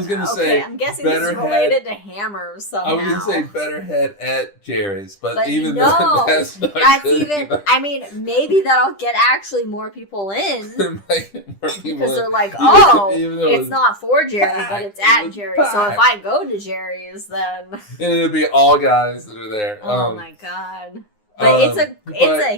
going to say, I'm guessing this is related to hammers somehow. I was going to say better head at Jerry's, but even no, that's not that's good even. either. I mean, maybe that'll get actually more people in because they're like, it's not for Jerry's, but it's at Jerry's. So if I go to Jerry's, then and it'll be all guys that are there. Oh my God. But it's a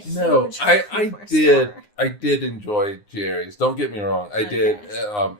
huge. I did enjoy Jerry's. Don't get me wrong. I did.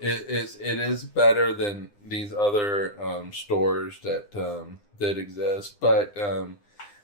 It is better than these other stores that exist. But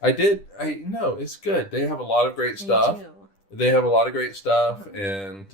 it's good. They have a lot of great stuff. And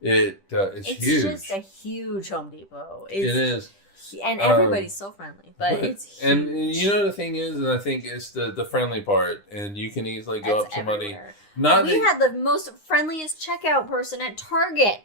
it's huge. It's just a huge Home Depot. It is. And everybody's so friendly, but it's huge. And you know the thing is, and I think it's the friendly part, and you can easily go up to somebody. We had the most friendliest checkout person at Target,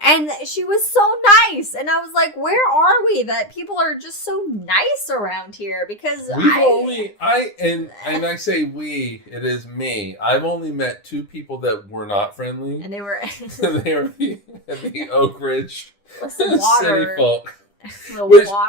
and she was so nice, and I was like, where are we that people are just so nice around here? Because I say we, it is me. I've only met 2 people that were not friendly, and they were the Oak Ridge city folk,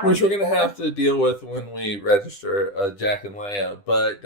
which we're gonna have to deal with when we register Jack and Leia. But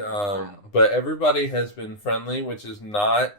everybody has been friendly, which is not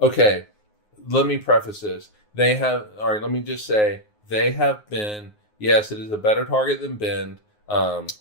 okay. Let me preface this. Let me just say they have been yes, it is a better target than Bend.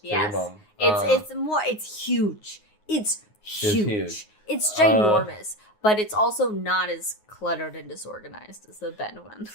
Yes. Mom. It's huge. It's huge. huge. It's ginormous, but it's also not as cluttered and disorganized as the Bend one.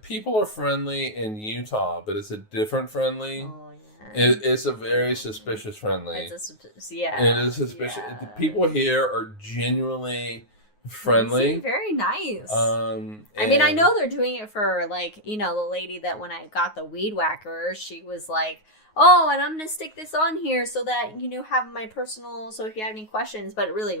People are friendly in Utah, but it's a different friendly. Oh, yeah. It's a very suspicious friendly. It's suspicious. Yeah. The people here are genuinely friendly. They seem very nice. I mean, I know they're doing it for, like, the lady that when I got the weed whacker, she was like, oh, and I'm going to stick this on here so that, have my personal, so if you have any questions, but really it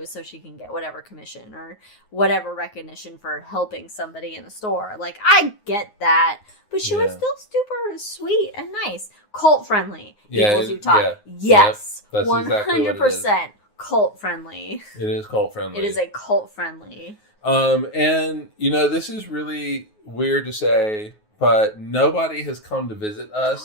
was so she can get whatever commission or whatever recognition for helping somebody in the store. Like, I get that, but she was still super sweet and nice. Cult friendly. Equals Utah. Yeah. Yes. Yep, that's 100% exactly what it is. Cult friendly. It is cult friendly. It is a cult friendly. And, this is really weird to say, but nobody has come to visit us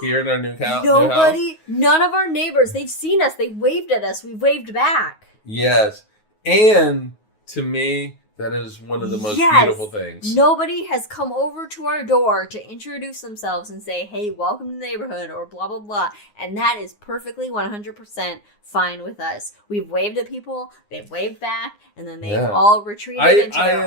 here in our new house. Nobody, none of our neighbors. They've seen us. They waved at us. We waved back. Yes. And to me, that is one of the most beautiful things. Nobody has come over to our door to introduce themselves and say, hey, welcome to the neighborhood or blah, blah, blah. And that is perfectly 100% fine with us. We've waved at people. They've waved back. And then they've all retreated into their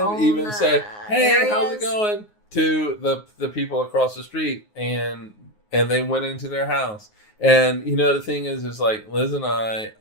own I even said, hey, areas. How's it going? To the people across the street, and they went into their house. And the thing is like Liz and I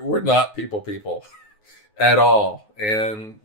we're not people at all. And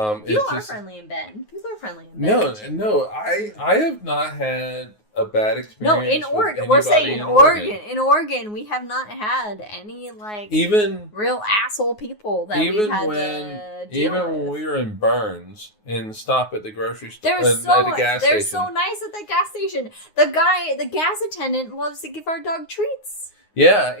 people are friendly in Bend. People are friendly in Bend. No, I have not had a bad experience. No, in Oregon, we're saying in Oregon. In Oregon, we have not had any even real asshole people that we had to deal with. Even when we were in Burns and stop at the grocery store, at the gas station. They're so nice at the gas station. The gas attendant loves to give our dog treats. Yeah, and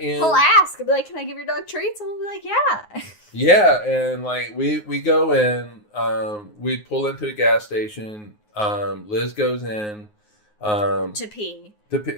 he'll ask, I'll be like, "Can I give your dog treats?" And we'll be like, "Yeah." Yeah, and we go in, we pull into the gas station. Liz goes in. To pee.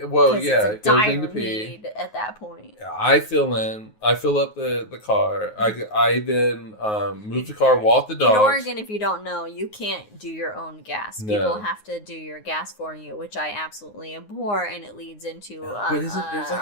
Well, yeah, it goes in to pee. At that point, I fill up the car. I then move the car, walk the dogs. In Oregon, if you don't know, you can't do your own gas. No. People have to do your gas for you, which I absolutely abhor, and it leads into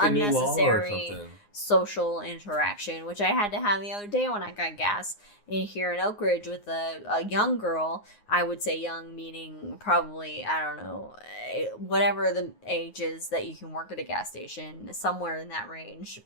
unnecessary social interaction, which I had to have the other day when I got gas here in Oak Ridge with a young girl. I would say young meaning probably, I don't know, whatever the age is that you can work at a gas station, somewhere in that range,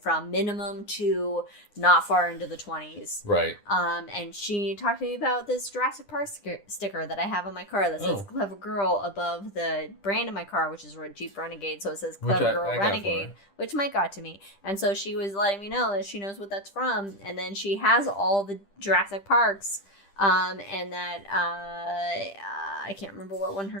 from minimum to not far into the 20s. Right. And she talked to me about this Jurassic Park sticker that I have on my car that says Clever Girl above the brand of my car, which is a Jeep Renegade, so it says Clever Girl Renegade, which Mike got to me. And so she was letting me know that she knows what that's from, and then she has all the Jurassic Parks, and that I can't remember what one her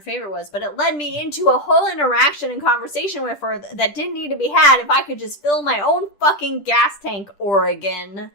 favorite was, but it led me into a whole interaction and conversation with her that didn't need to be had if I could just fill my own fucking gas tank, Oregon.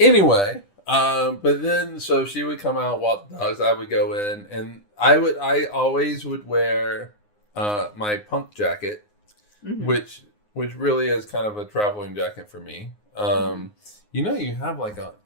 Anyway, but then so she would come out, walk the dogs, I would go in, and I always would wear my punk jacket, which really is kind of a traveling jacket for me. You have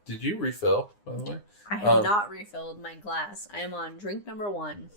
did you refill, by the way? I have not refilled my glass. I am on drink number 1.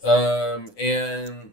And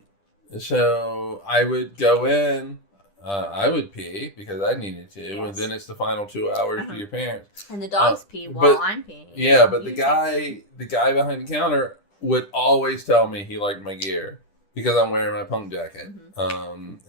so I would go in, I would pee because I needed to, and then it's the final 2 hours to your parents. And the dogs pee while I'm peeing. Yeah, but the guy behind the counter would always tell me he liked my gear because I'm wearing my punk jacket.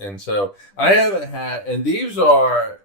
And so I haven't had, and these are.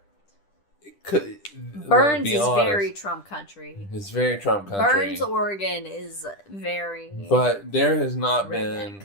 Burns is very Trump country. It's very Trump country. Burns, Oregon is very. But there has not been,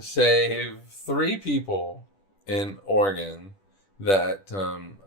save 3 people in Oregon that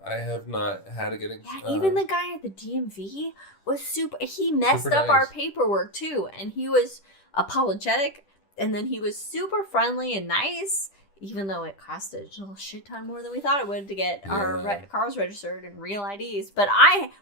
I have not had to get. Even the guy at the DMV was super. He messed up our paperwork too, and he was apologetic, and then he was super friendly and nice. Even though it cost a little shit ton more than we thought it would to get our cars registered and real IDs. But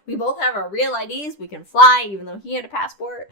we both have our real IDs. We can fly, even though he had a passport.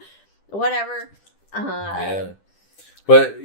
Whatever. But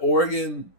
Oregon,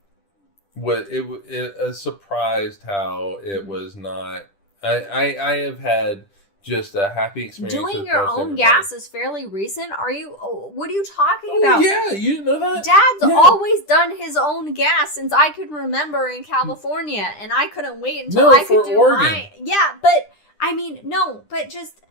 it surprised how it was not. I have had just a happy experience. Doing your own everybody. gas is fairly recent. What are you talking about? Yeah, you didn't know that? Dad's always done his own gas since I could remember in California, and I couldn't wait until I could do Oregon. my... Yeah, but, I mean, no, but just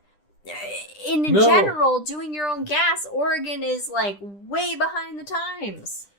in general, doing your own gas, Oregon is, like, way behind the times.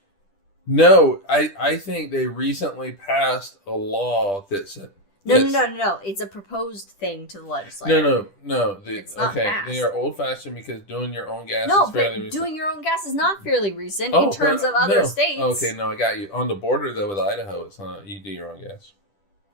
No, I think they recently passed a law that said... No. It's a proposed thing to the legislature. No. It's not passed. They are old-fashioned because doing your own gas No, is fairly but recent. doing your own gas is not fairly recent in terms of other states. Okay, no, I got you. On the border, though, with Idaho, it's not. You do your own gas.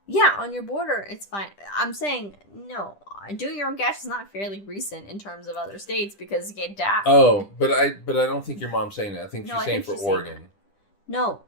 Yeah, on your border, it's fine. I'm saying, no, doing your own gas is not fairly recent in terms of other states because you get DAP. Oh, but I don't think your mom's saying that. I think she's saying for Oregon. No,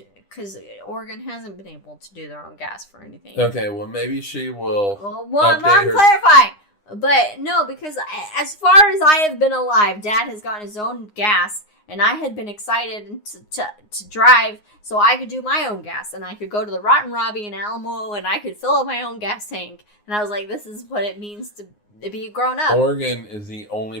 because Oregon hasn't been able to do their own gas for anything. Okay, well, maybe she will. Well, I'm clarifying. But no, because as far as I have been alive, Dad has gotten his own gas, and I had been excited to drive so I could do my own gas, and I could go to the Rotten Robbie in Alamo, and I could fill up my own gas tank. And I was like, this is what it means to be grown up. Oregon is the only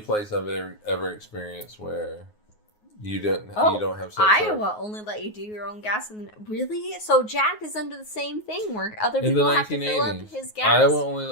place I've ever experienced where you don't have self-serve. Iowa only let you do your own gas. And really? So Jack is under the same thing where other people have to fill up his gas? Iowa only...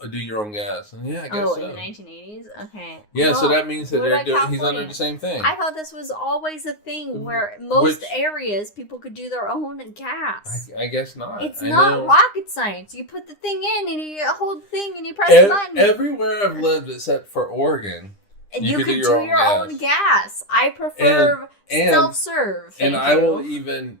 do your own gas. And yeah, I guess so. In the 1980s? Okay. Yeah, well, so that means that he's under the same thing. I thought this was always a thing where most areas people could do their own gas. I guess not. It's not rocket science. You put the thing in and you hold the thing and you press the button. Everywhere I've lived except for Oregon, you could do your own gas. I prefer self-serve. And I will even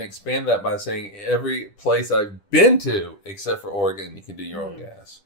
expand that by saying every place I've been to, except for Oregon, you can do your own gas.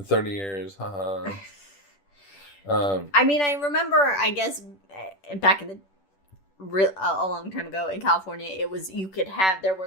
30 years, haha. I mean, I remember, I guess, back in a long time ago in California, there was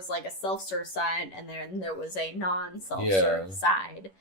like a self-serve side, and then there was a non-self-serve side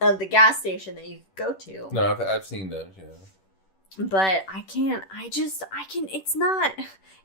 of the gas station that you could go to. No, I've seen those, But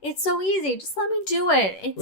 it's so easy. Just let me do it.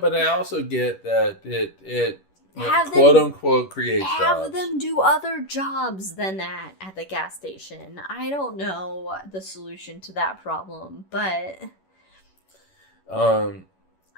But I also get that it quote unquote creates jobs. Have them do other jobs than that at the gas station. I don't know the solution to that problem, but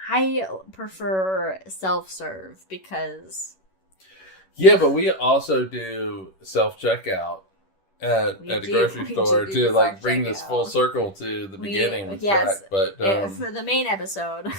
I prefer self-serve because... Yeah, but we also do self-checkout at the grocery store to like bring this full circle to the beginning. Yes, but for the main episode,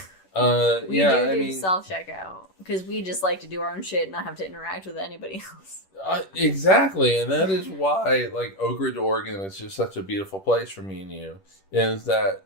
we do self-checkout because we just like to do our own shit and not have to interact with anybody else. Exactly, and that is why like Oak Ridge, Oregon is just such a beautiful place for me and you. Is that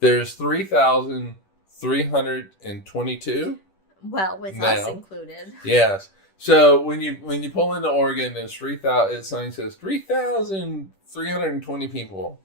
there's 3,322? Well, with us included. Yes. So when you pull into Oregon, there's 3,000. Its sign says 3,320 people,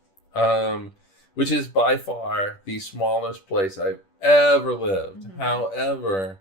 which is by far the smallest place I've ever lived. Mm-hmm. However,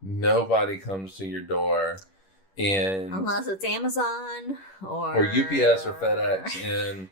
nobody comes to your door, unless it's Amazon or UPS or FedEx, and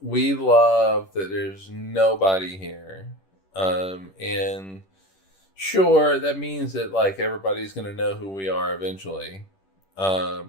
we love that there's nobody here, and. Sure, that means that like everybody's going to know who we are eventually.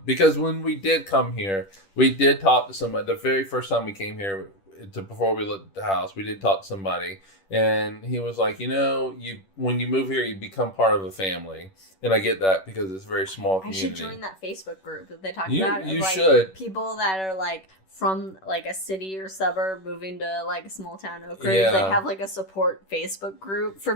Because when we did come here, we did talk to somebody. The very first time we came here, before we looked at the house, we did talk to somebody. And he was like, when you move here, you become part of a family. And I get that because it's a very small community. I should join that Facebook group that they talk about. You should. People that are like from like a city or suburb moving to like a small town Oak Ridge. They have like a support Facebook group for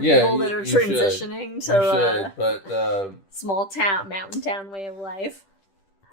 people that are transitioning to small town, mountain town way of life.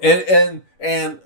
And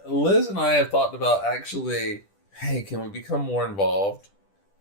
Liz and I have talked about actually, hey, can we become more involved?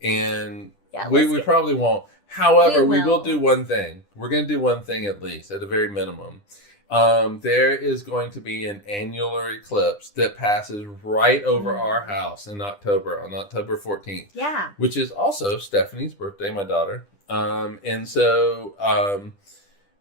And we probably won't. However, we will do one thing. We're going to do one thing at least, at a very minimum. There is going to be an annular eclipse that passes right over our house on October 14th. Yeah. Which is also Stephanie's birthday, my daughter. And so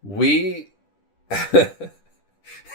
we...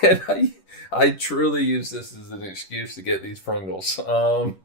and I truly use this as an excuse to get these Pringles from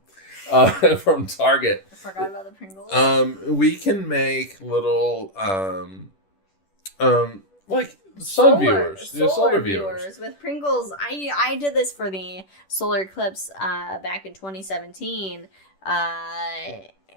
Target. I forgot about the Pringles. We can make little... like sun viewers. The solar viewers. With Pringles. I did this for the solar eclipse back in 2017.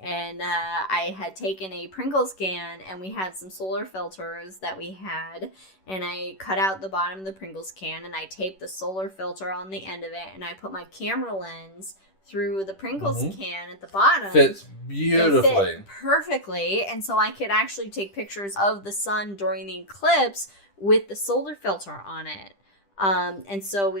And I had taken a Pringles can, and we had some solar filters that we had, and I cut out the bottom of the Pringles can, and I taped the solar filter on the end of it, and I put my camera lens through the Pringles can at the bottom. Fits beautifully. It fit perfectly, and so I could actually take pictures of the sun during the eclipse with the solar filter on it. And so we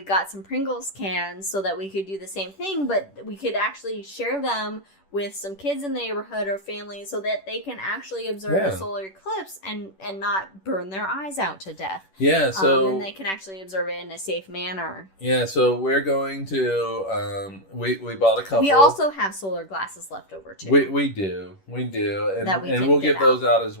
got some Pringles cans so that we could do the same thing, but we could actually share them with some kids in the neighborhood or families so that they can actually observe the solar eclipse and not burn their eyes out to death. Yeah, so... and they can actually observe it in a safe manner. Yeah, so we're going to... we bought a couple. We also have solar glasses left over, too. We do. And we'll get those out as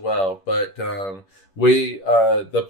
well. But the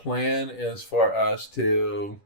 plan is for us to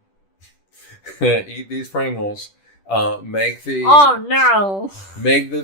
eat these Pringles... make the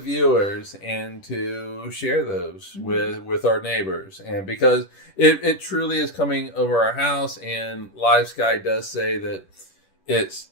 viewers and to share those with our neighbors, and because it truly is coming over our house, and Live Sky does say that it's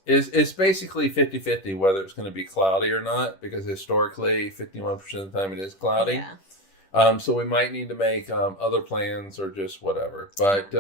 basically 50-50 whether it's going to be cloudy or not, because historically 51% of the time it is cloudy. So we might need to make other plans or just whatever, but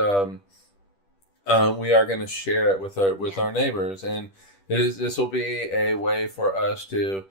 we are going to share it with our neighbors, and this will be a way for us to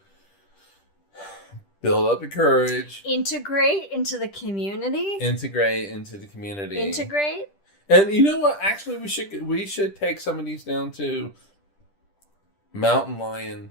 build up the courage. Integrate into the community. And you know what? Actually, we should take some of these down to Lion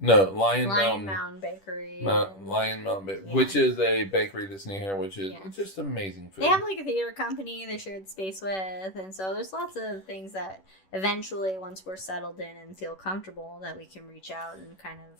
Mountain Bakery. Lion Mountain Bakery, which is a bakery that's near here, which is just amazing food. They have like a theater company they shared space with, and so there's lots of things that eventually, once we're settled in and feel comfortable, that we can reach out and kind of,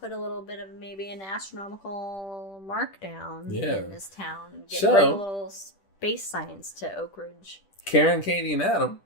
put a little bit of maybe an astronomical mark down in this town. Bring a little space science to Oak Ridge. Karen, Katie, and Adam.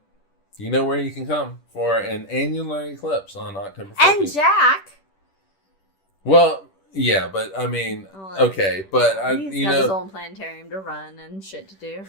You know where you can come for an annular eclipse on October 15th. And Jack. Well, yeah, but I mean, okay, but he's got his own planetarium to run and shit to do.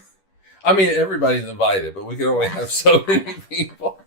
I mean, everybody's invited, but we can only have so many people.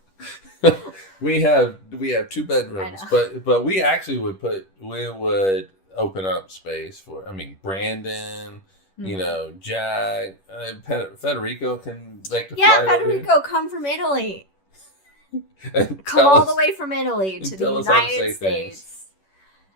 we have 2 bedrooms, but we actually would open up space for. I mean, Brandon. Jack, Federico can make the flight. Federico, come from Italy. Come all the way from Italy to the United States.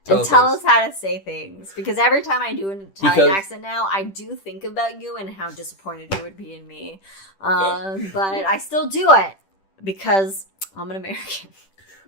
And tell us how to say things. Because every time I do an Italian accent now, I do think about you and how disappointed you would be in me. But I still do it because I'm an American.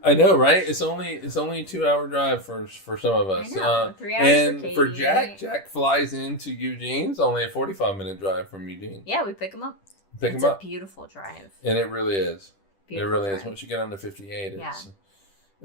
I know, right? It's only a 2-hour drive for some of us. I know, 3 hours and for Jack flies into Eugene. It's only a 45-minute drive from Eugene. Yeah, we pick him up. It's a beautiful drive. And it really is. Beautiful drive. Once you get on to 58, it's...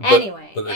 Anyway, you're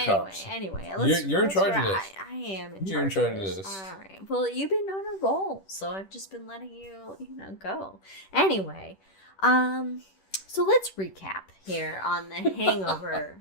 in charge of this. I am in charge of this. All right. Well, you've been on a roll, so I've just been letting you, go. Anyway, so let's recap here on the Hangover.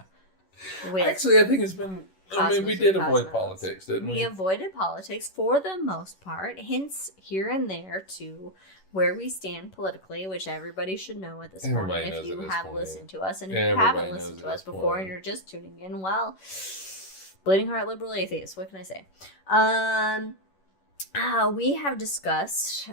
Actually, I think it's been. We did avoid politics, didn't we? We avoided politics for the most part. Hints here and there to where we stand politically, which everybody should know at this point if you have listened to us. And if you haven't listened to us before and you're just tuning in, well, bleeding heart liberal atheist, what can I say? We have discussed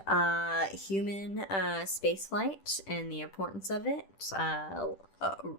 human spaceflight and the importance of it.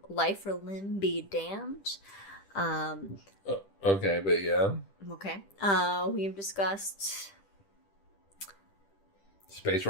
Life or limb be damned. Okay, but yeah. Okay. We've discussed Space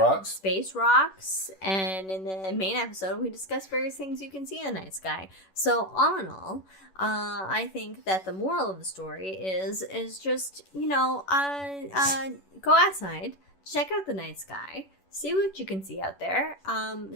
rocks, and in the main episode, we discussed various things you can see in the night sky. So, all in all, I think that the moral of the story is just, go outside, check out the night sky, see what you can see out there.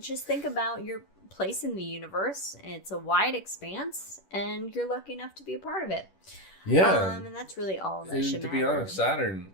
Just think about your place in the universe. It's a wide expanse, and you're lucky enough to be a part of it. Yeah. And that's really all that should matter. To be honest, Saturn's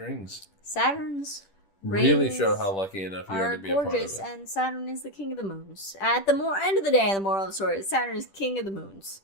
rings. Saturn's really show how lucky enough you are to be a part of it. And Saturn is the king of the moons. At the end of the day, the moral of the story is Saturn is king of the moons.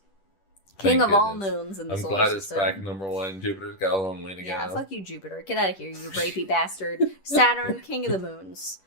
King of all moons in the solar system. I'm glad it's back number 1. Jupiter's got a long way to go. Yeah, fuck you, Jupiter. Get out of here, you rapey bastard. Saturn, king of the moons.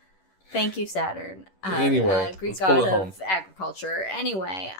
Thank you, Saturn. Anyway, Greek let's pull god it home. of agriculture. Anyway,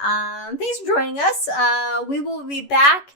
thanks for joining us. We will be back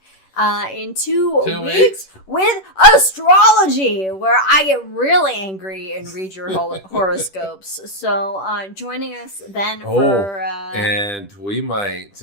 in 2 weeks with astrology, where I get really angry and read your horoscopes. So joining us then for... and we might...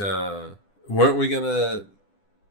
weren't we gonna...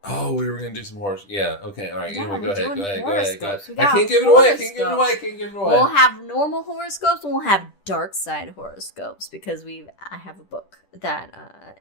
Oh, we were going to do some horse. Yeah, okay, all right. Yeah, Anyway, go ahead. I can't give it away. We'll have normal horoscopes and we'll have dark side horoscopes because I have a book that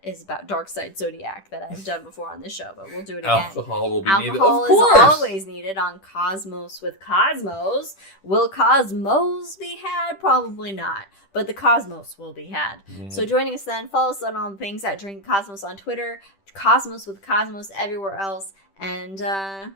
is about dark side zodiac that I've done before on this show, but we'll do it again. Alcohol will be needed. Alcohol is always needed on Cosmos with Cosmos. Will Cosmos be had? Probably not. But the Cosmos will be had. Mm. So joining us then, follow us on all the things at Drink Cosmos on Twitter, Cosmos with Cosmos everywhere else, and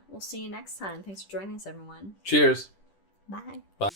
we'll see you next time. Thanks for joining us, everyone. Cheers. Bye. Bye.